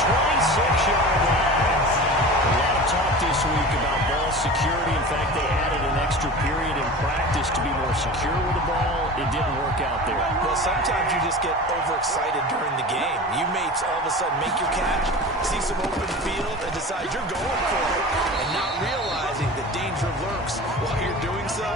26-yard line. A lot of talk this week about ball security. In fact, they added an extra period in practice to be more secure with the ball. It didn't work out there. Well, sometimes you just get overexcited during the game. You may all of a sudden make your catch, see some open field, and decide you're going for it, and not realizing the danger lurks while you're doing so,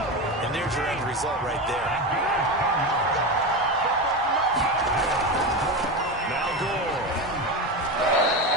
and there's your end result right there. Now goal.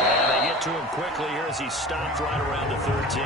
And they get to him quickly here as he stopped right around the 13.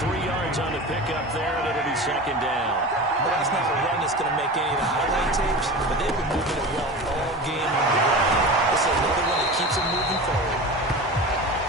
3 yards on the pickup there, and it'll be second down. Well, that's not a run that's going to make any of the highlight tapes, but they've been moving it well all game on the ground. This is another one that keeps them moving forward.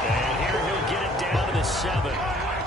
And here he'll get it down to the 7.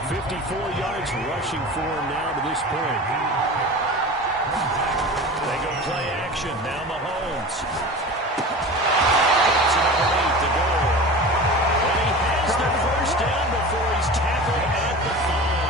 54 yards rushing for him now to this point. They go play action. Now Mahomes. That's underneath the goal. And he has the first down before he's tackled at the 5.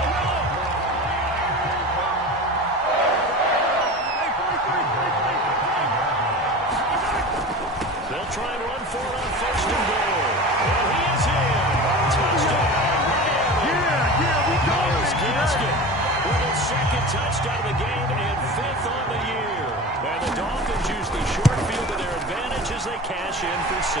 They'll try and run for it on first and goal. And he is in. Touchdown, Miami. Yeah, we got Myles it, Gaskin with his second touchdown of the game and 5th on the year. And the Dolphins use the short field to their advantage as they cash in for 6.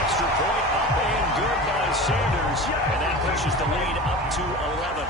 Extra point up and good by Sanders. And that pushes the lead up to 11.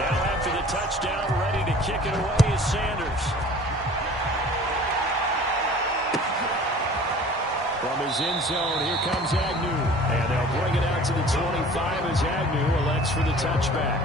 Now after the touchdown, ready to kick it away is Sanders. From his end zone, here comes Agnew. And they'll bring it out to the 25 as Agnew elects for the touchback.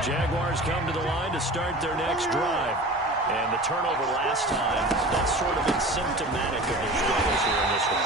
Jaguars come to the line to start their next drive. And the turnover last time, that's sort of been symptomatic of their struggles here in this one.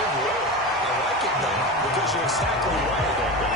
It will. I like it, though, because you're exactly right.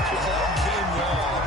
All game long,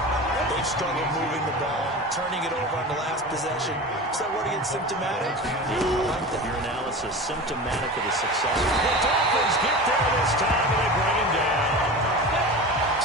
they've struggled moving the ball, turning it over on the last possession. Is that word again, symptomatic? I like that. Your analysis, symptomatic of the success. The Dolphins get there this time, and they bring him down.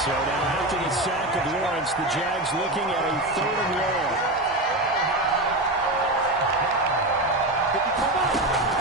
So now after the sack of Lawrence, the Jags looking at a 3rd and long.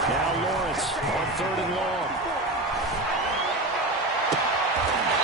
Now Lawrence on 3rd and long.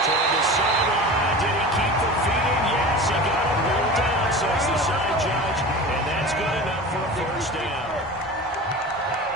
Toward the sideline. Did he keep the feet in? Yes, he got him rolled down, says the side judge. And that's good enough for a first down.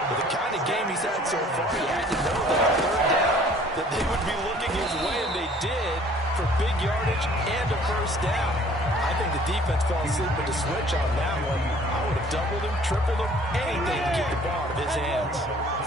But the kind kind of game he's had so far, you had to know that on third down that they would be looking his way, and they did, for big yardage and a first down. I think the defense fell asleep with the switch on that one. I would have doubled him, tripled him, anything to get the ball out of his hands.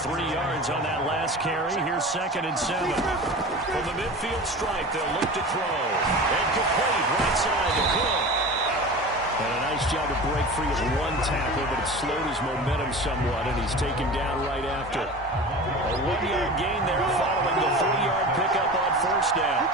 3 yards on that last carry. Here's 2nd and 7. From the midfield stripe, they'll look to throw. And complete right side to Cook. And a nice job to break free of one tackle, but it slowed his momentum somewhat, and he's taken down right after. A 1-yard gain there following the 3-yard pickup on first down.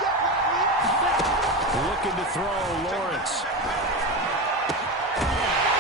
Looking to throw, Lawrence.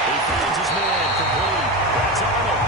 He finds his man, complete. That's Arnold.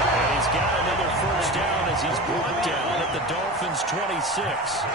And he's got another first down as he's brought down at the Dolphins' 26.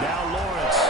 Now Lawrence.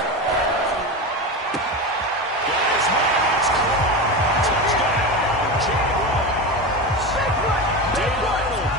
Got his man, it's caught. Touchdown, Jaguars. Dan Arnold,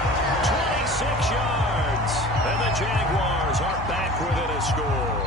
26 yards. And the Jaguars are back within a score.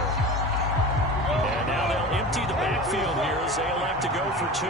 And now they'll empty the backfield here as they elect to go for 2.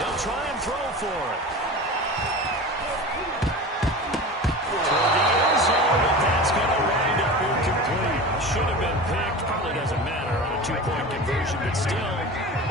They'll try and throw for it. Toward the end zone, but that's going to wind up incomplete. Should have been picked. Probably doesn't matter on a 2-point conversion, but still,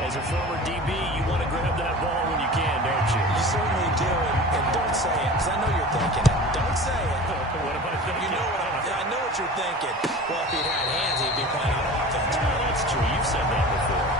as a former DB, you want to grab that ball when you can, don't you? You certainly do, and don't say it, because I know you're thinking it. Don't say it. What am I thinking? You know I know what you're thinking. Well, if he'd had hands, he'd be playing on offense. Well, that's true. You've said that before.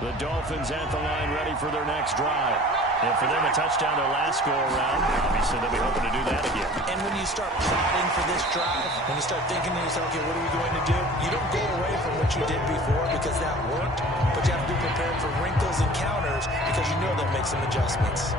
The Dolphins at the line, ready for their next drive. And for them, a touchdown their last go-around. Obviously, they'll be hoping to do that again. And when you start plotting for this drive, when you start thinking to yourself, okay, what are we going to do? You don't go away from what you did before because that worked, but you have to be prepared for wrinkles and counters because you know they'll make some adjustments.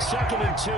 Second and 2.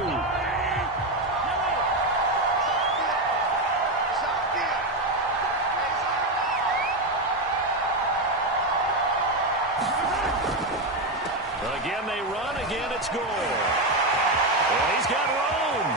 Again, they run. Again, it's Gore. And he's got Rome.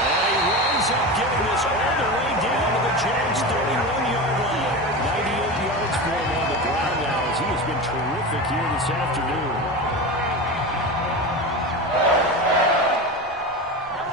And he runs up, getting this all the way down to the Jags' 31-yard line. 98 yards for him on the ground now, as he has been terrific here this afternoon.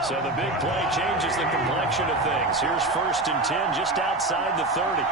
So the big play changes the complexion of things. Here's 1st and 10, just outside the 30.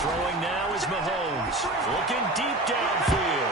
Throwing now is Mahomes. Looking deep downfield.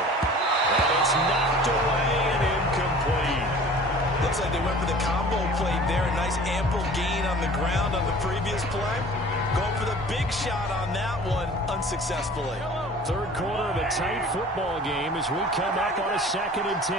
And it's knocked away and incomplete. Looks like they went for the combo play there. A nice ample gain on the ground on the previous play. Going for the big shot on that one unsuccessfully. Third quarter of a tight football game as we come up on a 2nd and 10.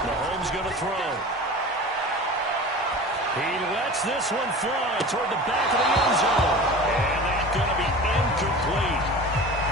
Mahomes going to throw. He lets this one fly toward the back of the end zone. And that's going to be incomplete.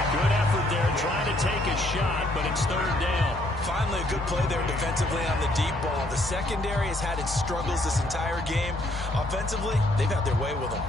Good effort there trying to take a shot, but it's 3rd down. Finally, a good play there defensively on the deep ball. The secondary has had its struggles this entire game. Offensively, they've had their way with them.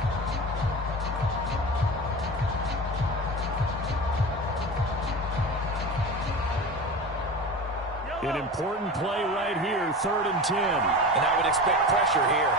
An important play right here, 3rd and 10. And I would expect pressure here.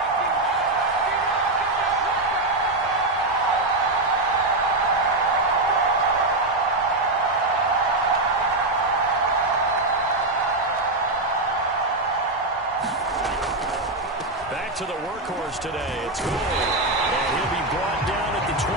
Back to the workhorse today. It's Gore. And he'll be brought down at the 28,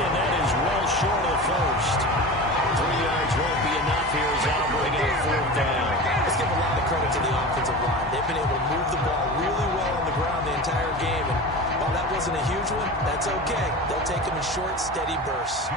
and that is well short of the first. 3 yards won't be enough here as I'll bring up 4th down. Let's give a lot of credit to the offensive line. They've been able to move the ball really well on the ground the entire game. And while that wasn't a huge one, that's okay. They'll take them in short, steady bursts.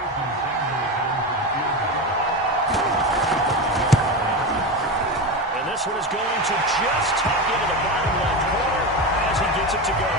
And this one is going to just tuck into the bottom left corner as he gets it to go.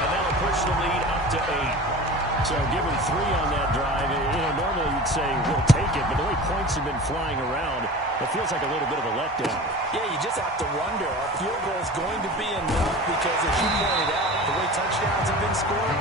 And that'll push the lead up to 8. So give him 3 on that drive. You know, normally you'd say we'll take it, but the way points have been flying around, It feels like a little bit of a letdown. Yeah, you just have to wonder, are field goals going to be enough? Because as you pointed out, the way touchdowns have been scored,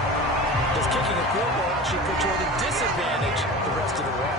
does kicking a field goal actually put you at a disadvantage the rest of the way?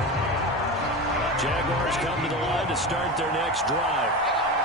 Jaguars come to the line to start their next drive.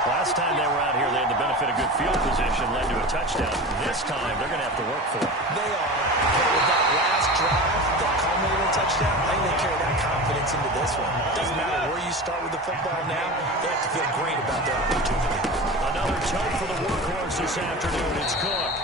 Last time they were out here, they had the benefit of good field position, led to a touchdown. This time, they're going to have to work for it. They are. But with that last drive that culminated in a touchdown, I think they carry that confidence into this one. Doesn't matter where you start with the football now, they have to feel great about their opportunity. Another tote for the workhorse this afternoon. It's Cook.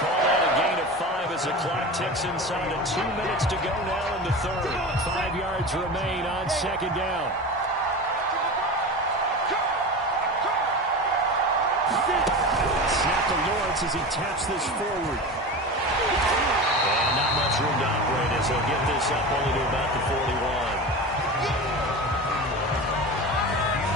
Call out a gain of 5 as the clock ticks inside of 2 minutes to go now in the third. 5 yards remain on second down. Snap to Lawrence as he taps this forward. And not much room to operate as he'll get this up only to about the 41.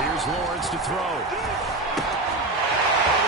Here's Lawrence to throw. Over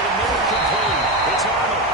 the middle, complete. It's Arnold.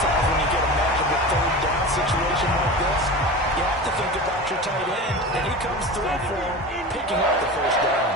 When you get a magical third down situation like this, you have to think about your tight end, and he comes through for him, picking up the first down.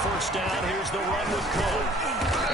First down, here's the run with Cook.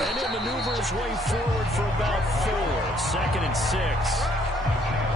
And it maneuvers his way forward for about 4. Second and 6.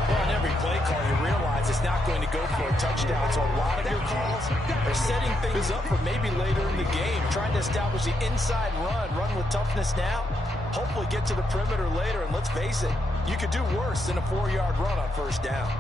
Well, on every play call, you realize it's not going to go for a touchdown. So a lot of your calls are setting things up for maybe later in the game, trying to establish the inside run with toughness now, hopefully get to the perimeter later. And let's face it, you could do worse than a 4-yard run on first down.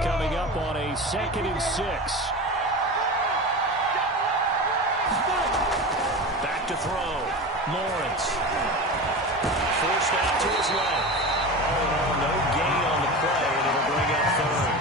Coming up on a second and 6. Back to throw. Lawrence. Forced out to his left. All in all, no gain on the play, and it'll bring up third.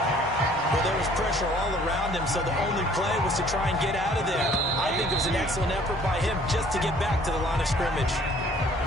Well, there was pressure all around him, so the only play was to try and get out of there. I think it was an excellent effort by him just to get back to the line of scrimmage.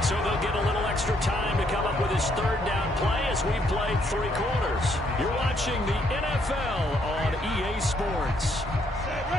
So they'll get a little extra time to come up with his third down play as we played 3 quarters. You're watching the NFL on EA Sports.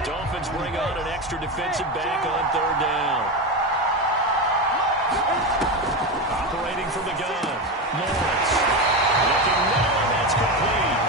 Dolphins bring on an extra defensive back on third down. Operating from the gun. Lawrence. Looking now, and that's complete.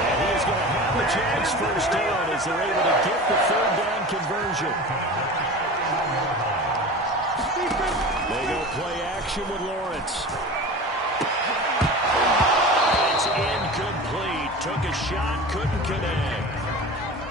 And he is going to have the JAX first down as they're able to get the third down conversion. They go play action with Lawrence. It's incomplete. Took a shot, couldn't connect.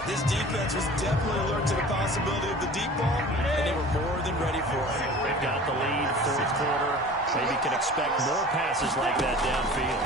This defense was definitely alert to the possibility of the deep ball, and they were more than ready for it. They've got the lead, fourth quarter. Maybe can expect more passes like that downfield.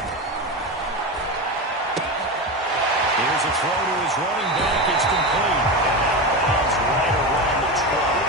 Here's a throw to his running back. It's complete. And out of bounds right around the 12.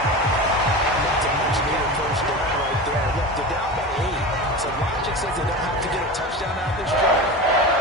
That's a much-needed first down right there. Look, they're down by 8. So logic says they don't have to get a touchdown out of this drive.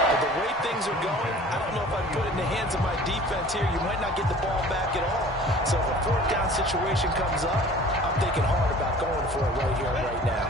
But the way things are going, I don't know if I'd put it in the hands of my defense here. You might not get the ball back at all. So if a fourth down situation comes up, I'm thinking hard about going for it right here and right now.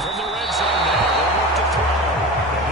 From the red zone now, they'll look to throw.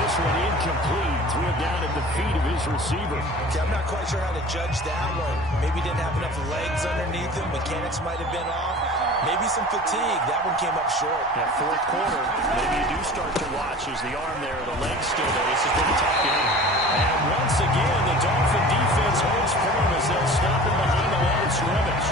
This one incomplete. Threw it down at the feet of his receiver. See, I'm not quite sure how to judge that one. Maybe didn't have enough legs underneath him. Mechanics might have been off. Maybe some fatigue. That one came up short. That fourth quarter, maybe you do start to watch as the arm there, the leg's still there. This has been a tough game. And once again, the Dolphin defense holds firm as they'll stop him behind the line of scrimmage.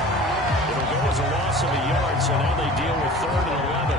It'll go as a loss of a yard, so now they deal with 3rd and 11.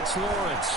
It's Lawrence.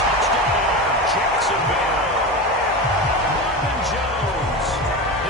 Touchdown, Jacksonville. Marvin Jones,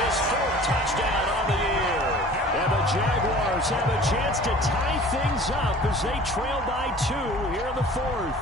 his 4th touchdown on the year. And the Jaguars have a chance to tie things up as they trail by 2 here in the 4th.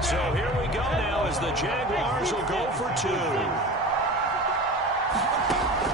So here we go now as the Jaguars will go for 2.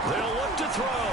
They'll look to throw.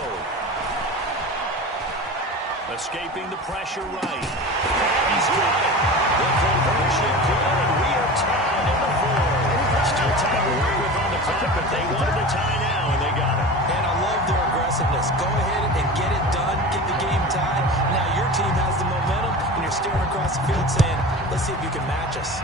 Escaping the pressure right. And he's got it. The conversion good, and we are tied in the fourth. Still time to work with on the clock, but they wanted the tie now, and they got it. And I love their aggressiveness. Go ahead and get it done. Get the game tied. Now your team has the momentum, and you're staring across the field saying, let's see if you can match us.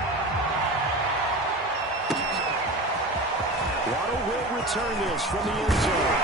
Waddle will return this from the end zone.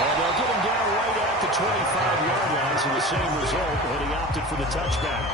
And they'll get him down right at the 25-yard line, so the same result, but he opted for the touchback.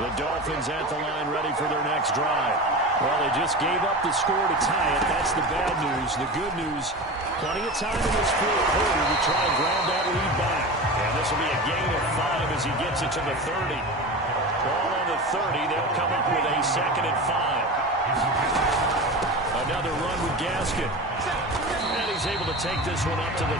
The Dolphins at the line ready for their next drive. Well, they just gave up the score to tie it. That's the bad news. The good news, plenty of time in this fourth quarter to try and grab that lead back. And this will be a gain of 5 as he gets it to the 30. Ball on the 30. They'll come up with a 2nd and 5. Another run with Gaskin. And he's able to take this one up to the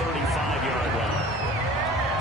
35-yard line.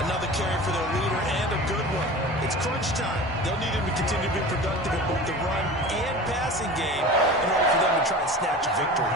Another carry for their leader and a good one. It's crunch time. They'll need him to continue to be productive in both the run and passing game in order for them to try and snatch a victory.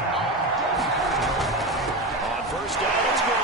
On first down, it's good.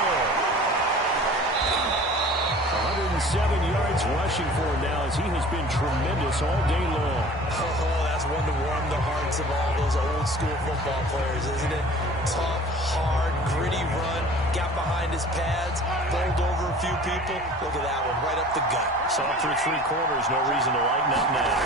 107 yards rushing for him now as he has been tremendous all day long. Oh, that's one to warm the hearts of all those old school football players, isn't it? Tough, hard, gritty run, got behind his pads, bowled over a few people. Look at that one, right up the gut. Soft through 3 quarters, no reason to lighten up now.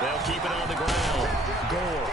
They'll keep it on the ground. Gore.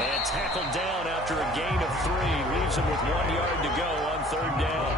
And tackled down after a gain of 3. Leaves him with 1 yard to go on 3rd down.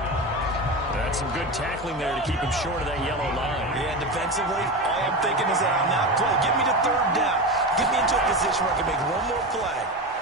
That's some good tackling there to keep him short of that yellow line. Yeah, defensively, all I'm thinking is that on that play, get me to 3rd down. Get me into a position where I can make one more play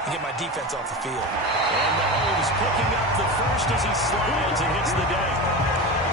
and get my defense off the field. And Mahomes picking up the first as he slides and hits the deck.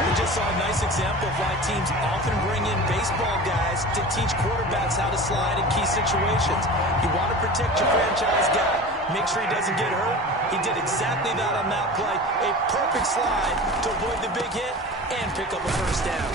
We just saw a nice example of why teams often bring in baseball guys to teach quarterbacks how to slide in key situations. You want to protect your franchise guy. Make sure he doesn't get hurt. He did exactly that on that play. A perfect slide to avoid the big hit and pick up a first down.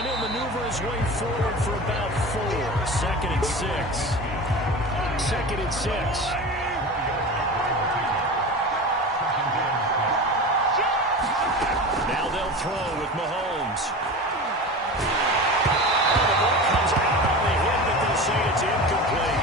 And he'll maneuver his way forward for about 4. 2nd and 6. 2nd and 6. Now they'll throw with Mahomes. And the ball comes out on the hit, but they'll say it's incomplete.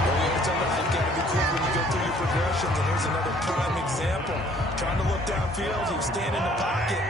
Well, you have to know you've got to be quick when you go through your progressions, and here's another prime example. Trying to look downfield, he was standing in the pocket,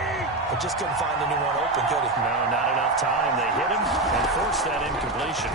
but just couldn't find anyone open, could he? No, not enough time. They hit him and forced that incompletion.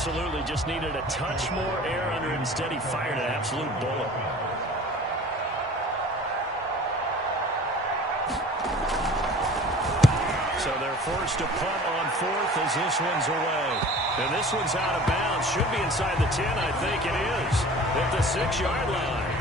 Absolutely, just needed a touch more air under it. Instead, he fired an absolute bullet. So they're forced to punt on 4th as this one's away. And this one's out of bounds. Should be inside the 10, I think it is. At the 6-yard line.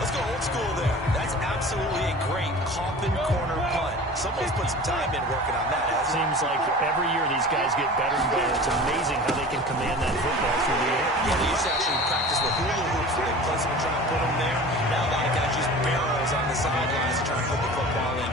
Let's go old school there. That's absolutely a great coffin corner punt. Someone's put some time in working on that. Seems like every year these guys get better and better. It's amazing how they can command that football through the air. Yeah, they used to actually practice with hula hoops where they place them and try and put them there. Now a lot of guys use barrels on the sidelines to try and put the football in.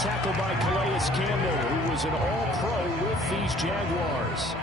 Tackled by Calais Campbell, who was an all-pro with these Jaguars.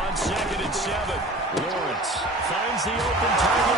On 2nd and 7, Lawrence finds the open target.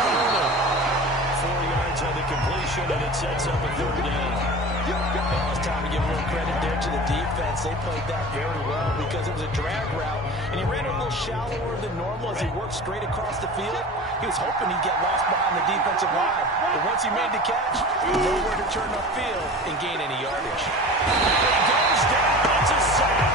4 yards on the completion, and it sets up a 3rd down. Well, it's time to give real credit there to the defense. They played that very well because it was a drag route, and he ran a little shallower than normal as he worked straight across the field. He was hoping he'd get lost behind the defensive line, but once he made the catch, nowhere to turn upfield and gain any yardage. He goes down. It's a sack.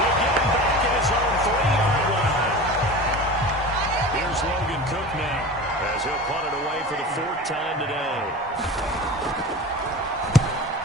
He'll get him back at his own 3-yard line. Here's Logan Cook now as he'll punt it away for the 4th time today.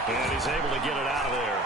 And he's able to get it out of there.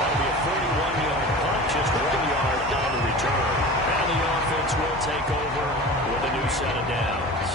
That'll be a 41-yard punt, just 1 yard on the return. And the offense will take over with a new set of downs.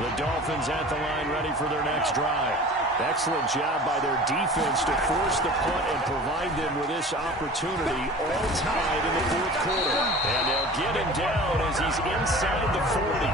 The Dolphins at the line, ready for their next drive. Excellent job by their defense to force the punt and provide them with this opportunity, all tied in the fourth quarter. And they'll get him down as he's inside the 40.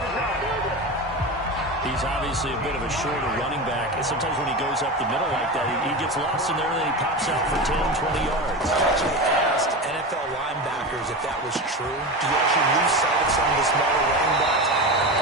He's obviously a bit of a shorter running back. And sometimes when he goes up the middle like that, he gets lost in there and then he pops out for 10, 20 yards. I actually asked NFL linebackers if that was true. Do you actually lose sight of some of the smaller running backs?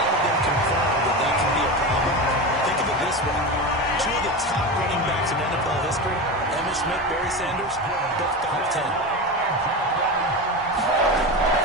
All of them confirmed that that can be a problem. Think of it this way. Two of the top running backs in NFL history, Emmitt Smith, Barry Sanders, both 5'10".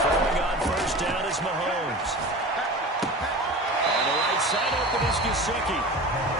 Throwing on first down is Mahomes. On the right side, open is Gesicki.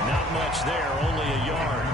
Not much there, only a yard.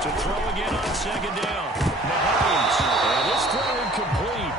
To throw again on second down. Mahomes. And this throw incomplete.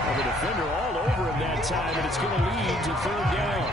Well, the defender all over him that time, and it's going to lead to third down.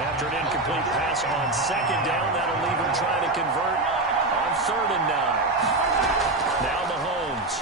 After an incomplete pass on second down, that'll leave him trying to convert on 3rd and 9. Now Mahomes.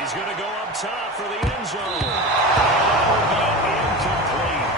He's going to go up top for the end zone. And that will be incomplete.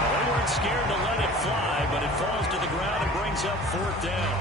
Now, they weren't scared to let it fly, but it falls to the ground and brings up 4th down.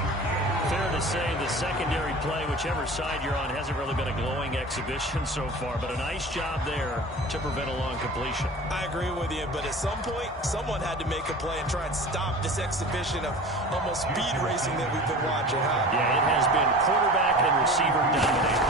Fair to say the secondary play, whichever side you're on, hasn't really been a glowing exhibition so far, but a nice job there to prevent a long completion. I agree with you, but at some point, someone had to make a play and try and stop this exhibition of almost speed racing that we've been watching, huh? Yeah, it has been quarterback and receiver dominated.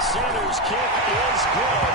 Center's kick is good,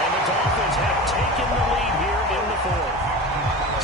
and the Dolphins have taken the lead here in the 4th.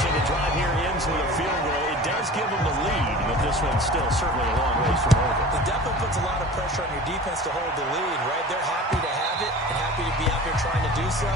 So the drive here ends with a field goal. It does give them the lead, but this one's still certainly a long ways from over. It definitely puts a lot of pressure on your defense to hold the lead, right? They're happy to have it and happy to be out there trying to do so.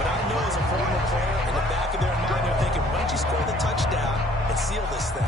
But I know as a former player, in the back of their mind, they're thinking, why don't you score the touchdown and seal this thing?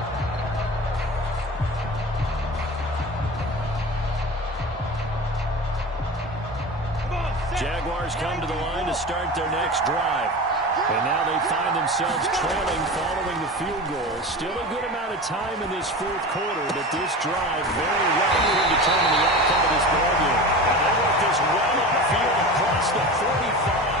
Jaguars come to the line to start their next drive. And now they find themselves trailing following the field goal. Still a good amount of time in this 4th quarter, but this drive very well could determine the outcome of this ball game. And they work this well upfield across the 45.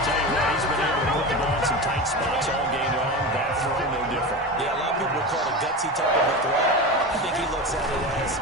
Tell you what, he's been able to put the ball in some tight spots all game long. That throw, no different. Yeah, a lot of people would call it a gutsy type of a throw. I think he looks at it as,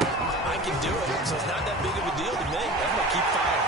I can do it, so it's not that big of a deal to me. I'm going to keep firing.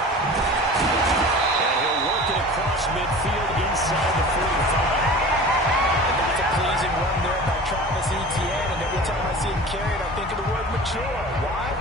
And he'll work it across midfield inside the 45. And that's a pleasing run there by Travis Etienne, and every time I see him carry it, I think of the word mature. Why?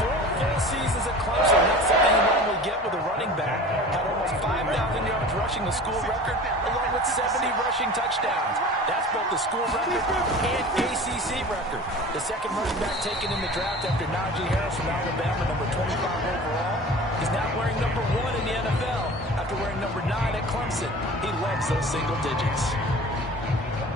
4 full seasons at Clemson, not something you normally get with a running back. Had almost 5,000 yards rushing, the school record, along with 70 rushing touchdowns. That's both the school record and ACC record. The second running back taken in the draft after Najee Harris from Alabama, number 25 overall. He's now wearing number 1 in the NFL after wearing number 9 at Clemson. He loves those single digits.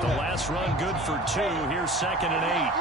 The last run good for 2. Here's 2nd and 8.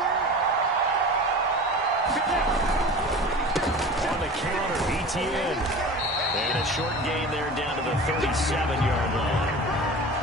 On the counter, Etienne. And a short gain there down to the 37-yard line.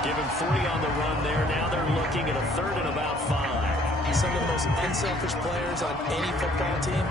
Give him 3 on the run there. Now they're looking at a 3rd and about 5. Some of the most unselfish players on any football team,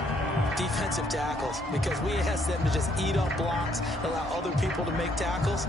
defensive tackles, because we ask them to just eat up blocks, allow other people to make tackles.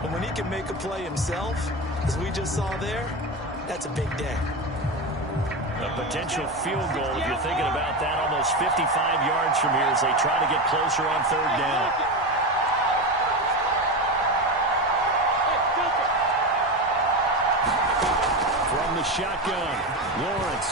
But when he can make a play himself, as we just saw there, that's a big day. A potential field goal, if you're thinking about that, almost 55 yards from here as they try to get closer on 3rd down. From the shotgun, Lawrence.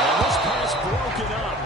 And this pass broken up.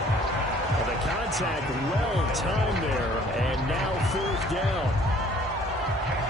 The contact well timed there, and now 4th down.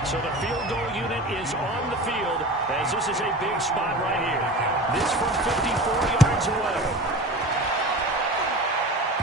So the field goal unit is on the field as this is a big spot right here. This from 54 yards away.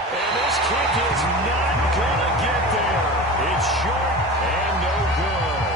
And this kick is not going to get there. It's short and no good.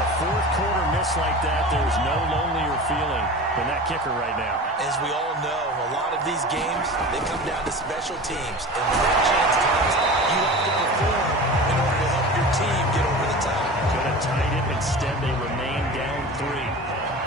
A 4th quarter miss like that, there's no lonelier feeling than that kicker right now. As we all know, a lot of these games, they come down to special teams. And when that chance comes, you have to perform in order to help your team get over the top. Could have tied it. Instead, they remain down 3.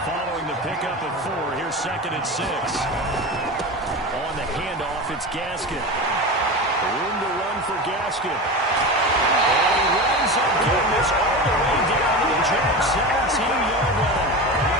following the pickup of 4. Here's 2nd and 6. On the handoff, it's Gaskin. Room to run for Gaskin. And he runs again this all the way down to the JAX 17-yard line.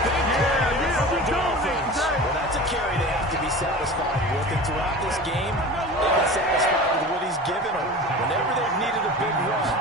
Big play for the Dolphins. Well, that's a carry they have to be satisfied with. And throughout this game, they've been satisfied with what he's given them. Whenever they've needed a big run,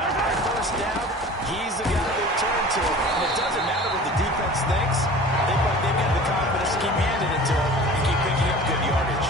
first down, he's the guy they turn to. And it doesn't matter what the defense thinks. They've got the confidence to keep handing it to him and keep picking up good yardage.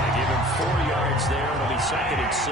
They give him 4 yards there. It'll be 2nd and 6.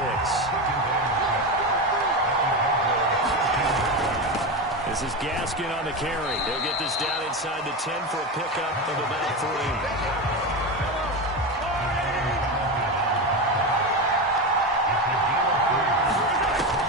This is Gaskin on the carry. They'll get this down inside the 10 for a pickup of about 3.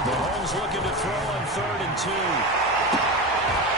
Mahomes looking to throw on 3rd and 2.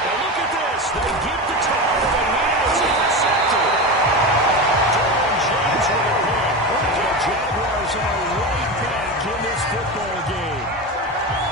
Well, look at this. They get the target, and he is intercepted. James with a pick. The Jaguars are right back in this football game.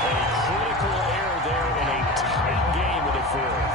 A critical error there in a tight game of the 4th.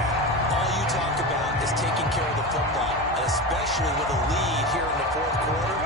All you talk about is taking care of the football, and especially with a lead here in the 4th quarter.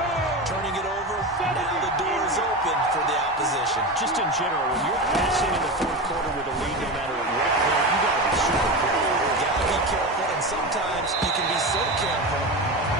Turning it over, now the door is open for the opposition. Just in general, when you're passing in the 4th quarter with a lead, no matter what point, you got to be super careful. You got to be careful, and sometimes you can be so careful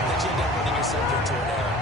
that you end up running yourself into an error.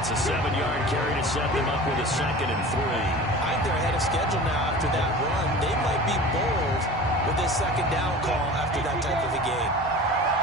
It's a 7-yard carry to set them up with a 2nd and 3. I think they're ahead of schedule now after that run. They might be bold with this 2nd down call after that type of a game.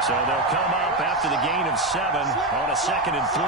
So they'll come up after the gain of 7 on a 2nd and 3.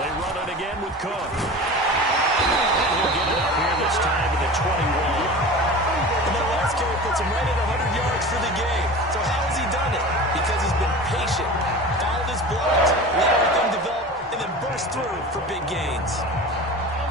They run it again with Cook. And he'll get it up here this time to the 21. And that last carry puts him right at 100 yards for the game. So how has he done it? Because he's been patient, followed his blocks, let everything develop, and then burst through for big gains.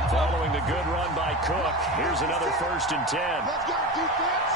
Following the good run by Cook, here's another 1st and 10. Let's go, defense.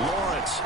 Lawrence.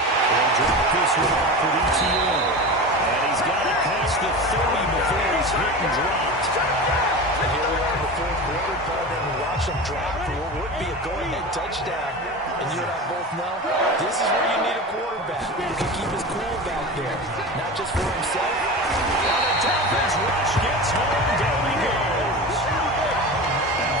They'll drop this one off with ETN. And he's got it past the 30 before he's hit and dropped. And here we are in the 4th quarter, partner, and watch him drop for what would be a go-ahead touchdown. And you and I both know this is where you need a quarterback who can keep his cool back there, not just for himself. And the Dolphins rush gets home. Down he goes. Now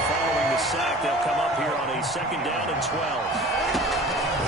following the sack, they'll come up here on a 2nd down and 12.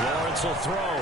Lawrence will throw.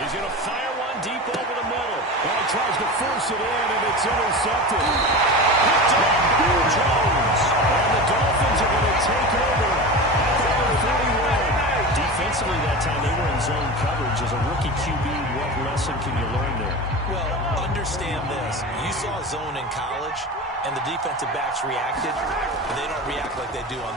He's going to fire one deep over the middle. Well, he tries to force it in, and it's intercepted. Picked off by Jones. And the Dolphins are going to take over at 41. Defensively that time, they were in zone coverage. As a rookie QB, what lesson can you learn there? Well, understand this. You saw zone in college, and the defensive backs reacted, and they don't react like they do on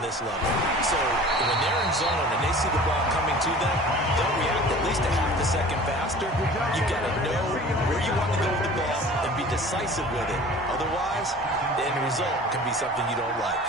this level. So when they're in zone and they see the ball coming to them, they'll react at least a half a second faster. You got to know where you want to go with the ball and be decisive with it. Otherwise, the end result can be something you don't like.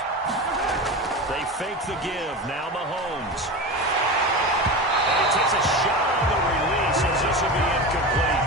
They fake the give. Now Mahomes. And he takes a shot on the release as this will be incomplete.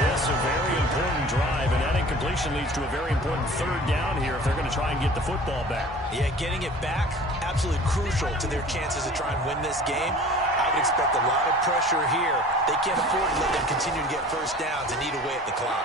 This a very important drive, and that incompletion leads to a very important 3rd down here if they're going to try and get the football back. Yeah, getting it back, absolutely crucial to their chances to try and win this game. I would expect a lot of pressure here. They can't afford to let them continue to get 1st downs and eat away at the clock.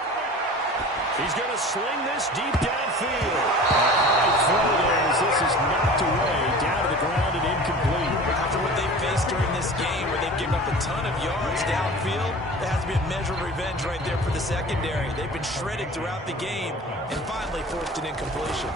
He's going to sling this deep downfield. High throw there as this is knocked away, down to the ground and incomplete. After what they faced during this game where they've given up a ton of yards downfield, there has to be a measure of revenge right there for the secondary. They've been shredded throughout the game and finally forced an incompletion.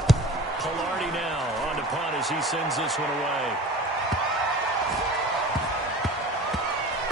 Pilardi now on to punt as he sends this one away.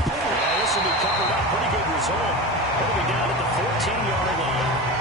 And this will be covered up. Pretty good result. It'll be down at the 14-yard line.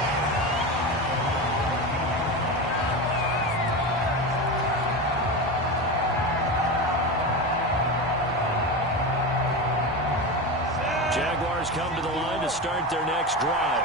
Jaguars come to the line to start their next drive.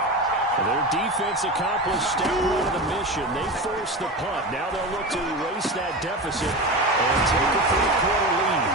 Their defense accomplished step 1 of the mission. They forced the punt. Now they'll look to erase that deficit and take a 3-quarter lead.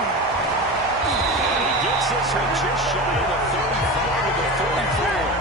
And he gets this one just shy of the 35 to the 34.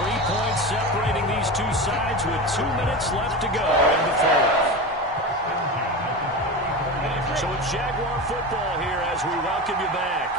3 points separating these two sides with 2 minutes left to go in the fourth. So it's Jaguar football here as we welcome you back.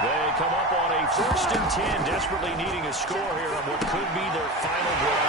They come up on a 1st and 10, desperately needing a score here on what could be their final drive.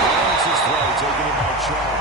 Runs his throw, taken in by Chubb.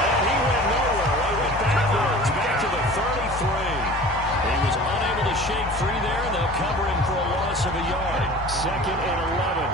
And he went nowhere. He went backwards, back to the 33. He was unable to shake free there, and they'll cover him for a loss of a yard. 2nd and 11.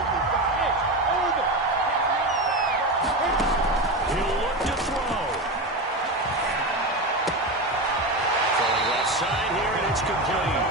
He'll look to throw. Throwing left side here, and it's complete.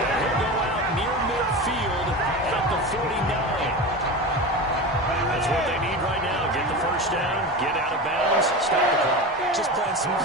And he'll go out near midfield at the 49. That's what they need right now. Get the first down, get out of bounds, stop the clock. Just playing smart,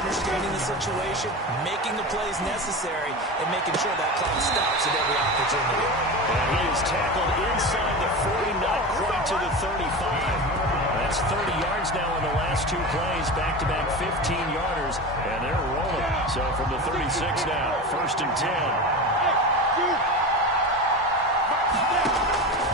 understanding the situation, making the plays necessary, and making sure that clock stops at every opportunity. And he is tackled inside the 40, not quite to the 35. That's 30 yards now in the last 2 plays, back-to-back 15-yarders, and they're rolling. So from the 36 now, 1st and 10.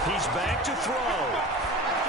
He's back to throw.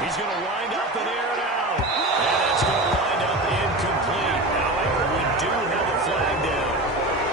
He's going to wind up and air it out. And that's going to wind up incomplete. However, we do have a flag down.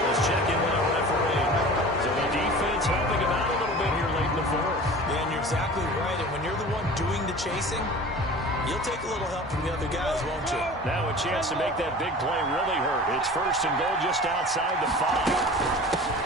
Let's check in with our referee. So the defense helping him out a little bit here late in the fourth. Yeah, and you're exactly right. And when you're the one doing the chasing, you'll take a little help from the other guys, won't you? Now a chance to make that big play really hurt. It's 1st and goal just outside the 5.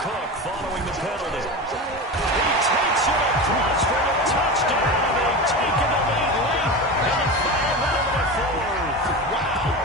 Cook following the penalty. He takes it across for the touchdown. They've taken the lead late. And 5 out of the 4th. Wow.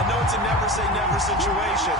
I know it's a never-say-never situation,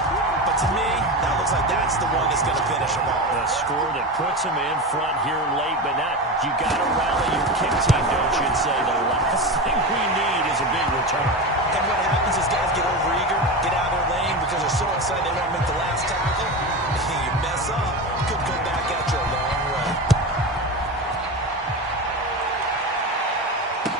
but to me, that looks like that's the one that's going to finish them off. A score that puts them in front here late, but not. You got to rally your kick team, don't you, and say the last thing we need is a big return. And what happens is guys get overeager, get out of their lane because they're so excited they want to make the last tackle. You mess up, could go back at you a long way.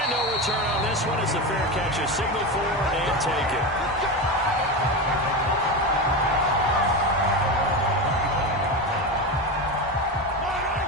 And no return on this one as the fair catch is signaled for and taken.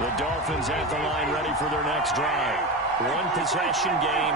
The Dolphins at the line ready for their next drive. One possession game.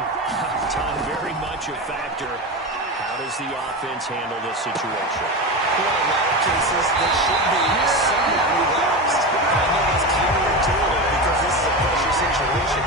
Time very much a factor. How does the offense handle this situation? Well, in a lot of cases, they should be somewhat relaxed. And I know that's counterintuitive because this is a pressure situation.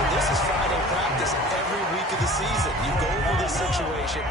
But this is Friday practice every week of the season. You go over this situation,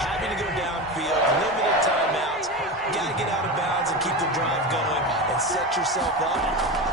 having to go downfield, limited timeouts, got to get out of bounds and keep the drive going and set yourself up.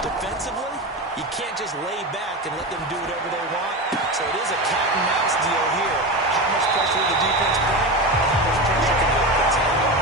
Defensively, you can't just lay back and let them do whatever they want. So it is a cat and mouse deal here. How much pressure will the defense bring? And how much pressure can the offense handle?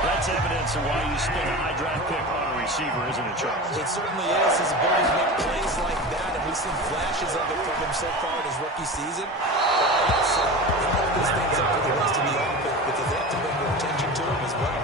That's evidence of why you spend a high draft pick on a receiver, isn't it, Charles? It certainly is. His ability to make plays like that, and we've seen flashes of it from him so far in his rookie season. So he might this things up for the rest of the offense because they have to bring more attention to him as well.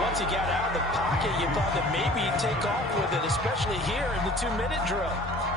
Once he got out of the pocket, you thought that maybe he'd take off with it, especially here in the 2-minute drill.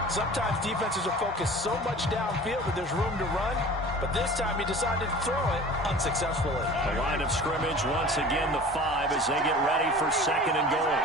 Sometimes defenses are focused so much downfield that there's room to run, but this time he decided to throw it unsuccessfully. The line of scrimmage, once again, the 5 as they get ready for 2nd and goal.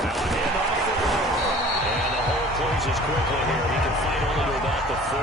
Now a handoff for Moore. And the hole closes quickly here. He can fight only to about the 4.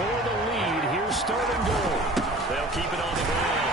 For the lead, here's 3rd and goal. They'll keep it on the ground.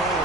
Goal.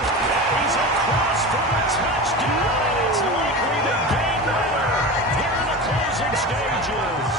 He's across for the touchdown, and it's likely the game winner here in the closing stages.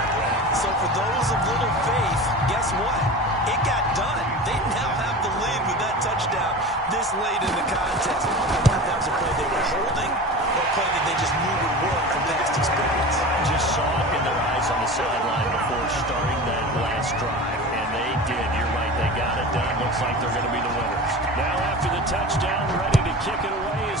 So for those of little faith, guess what? It got done. They now have the lead with that touchdown this late in the contest. I wonder if that was a play they were holding or a play that they just knew would work from past experience. Just saw it in their eyes on the sideline before starting that last drive, and they did. You're right, they got it done. Looks like they're going to be the winners. Now after the touchdown, ready to kick it away is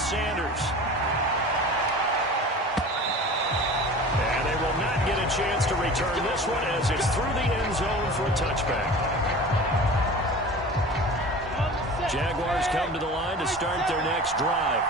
Sanders. And they will not get a chance to return this one as it's through the end zone for a touchback. Jaguars come to the line to start their next drive.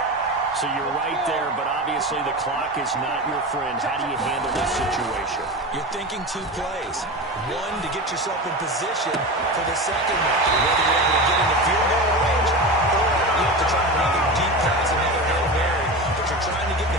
So you're right there, but obviously the clock is not your friend. How do you handle this situation? You're thinking 2 plays. One, to get yourself in position for the second one. Whether you're able to get into field goal range or you have to try another deep pass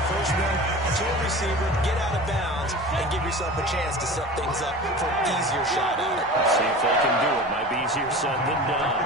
first one to a receiver, get out of bounds, and give yourself a chance to set things up for an easier shot at it. See if they can do it. Might be easier said than done.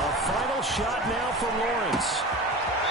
A final shot now for Lawrence.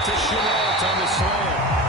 To Chenault on the slant.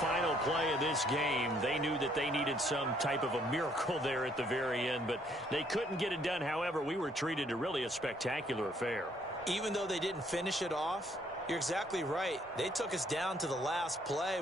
Final play of this game, they knew that they needed some type of a miracle there at the very end, but they couldn't get it done. However, we were treated to really a spectacular affair. Even though they didn't finish it off, you're exactly right. They took us down to the last play.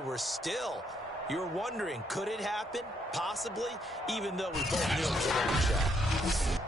You're wondering, could it happen? Possibly, even though we both knew it was a long shot.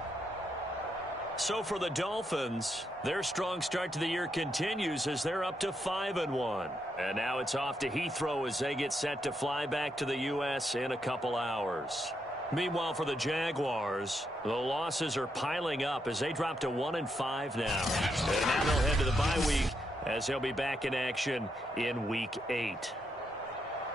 So for the Dolphins, their strong start to the year continues as they're up to 5-1. And now it's off to Heathrow as they get set to fly back to the U.S. in a couple hours. Meanwhile, for the Jaguars, the losses are piling up as they drop to 1-5 now. And now they'll head to the bye week as they'll be back in action in Week 8.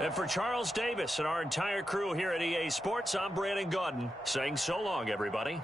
And for Charles Davis and our entire crew here at EA Sports, I'm Brandon Gaudin saying so long, everybody.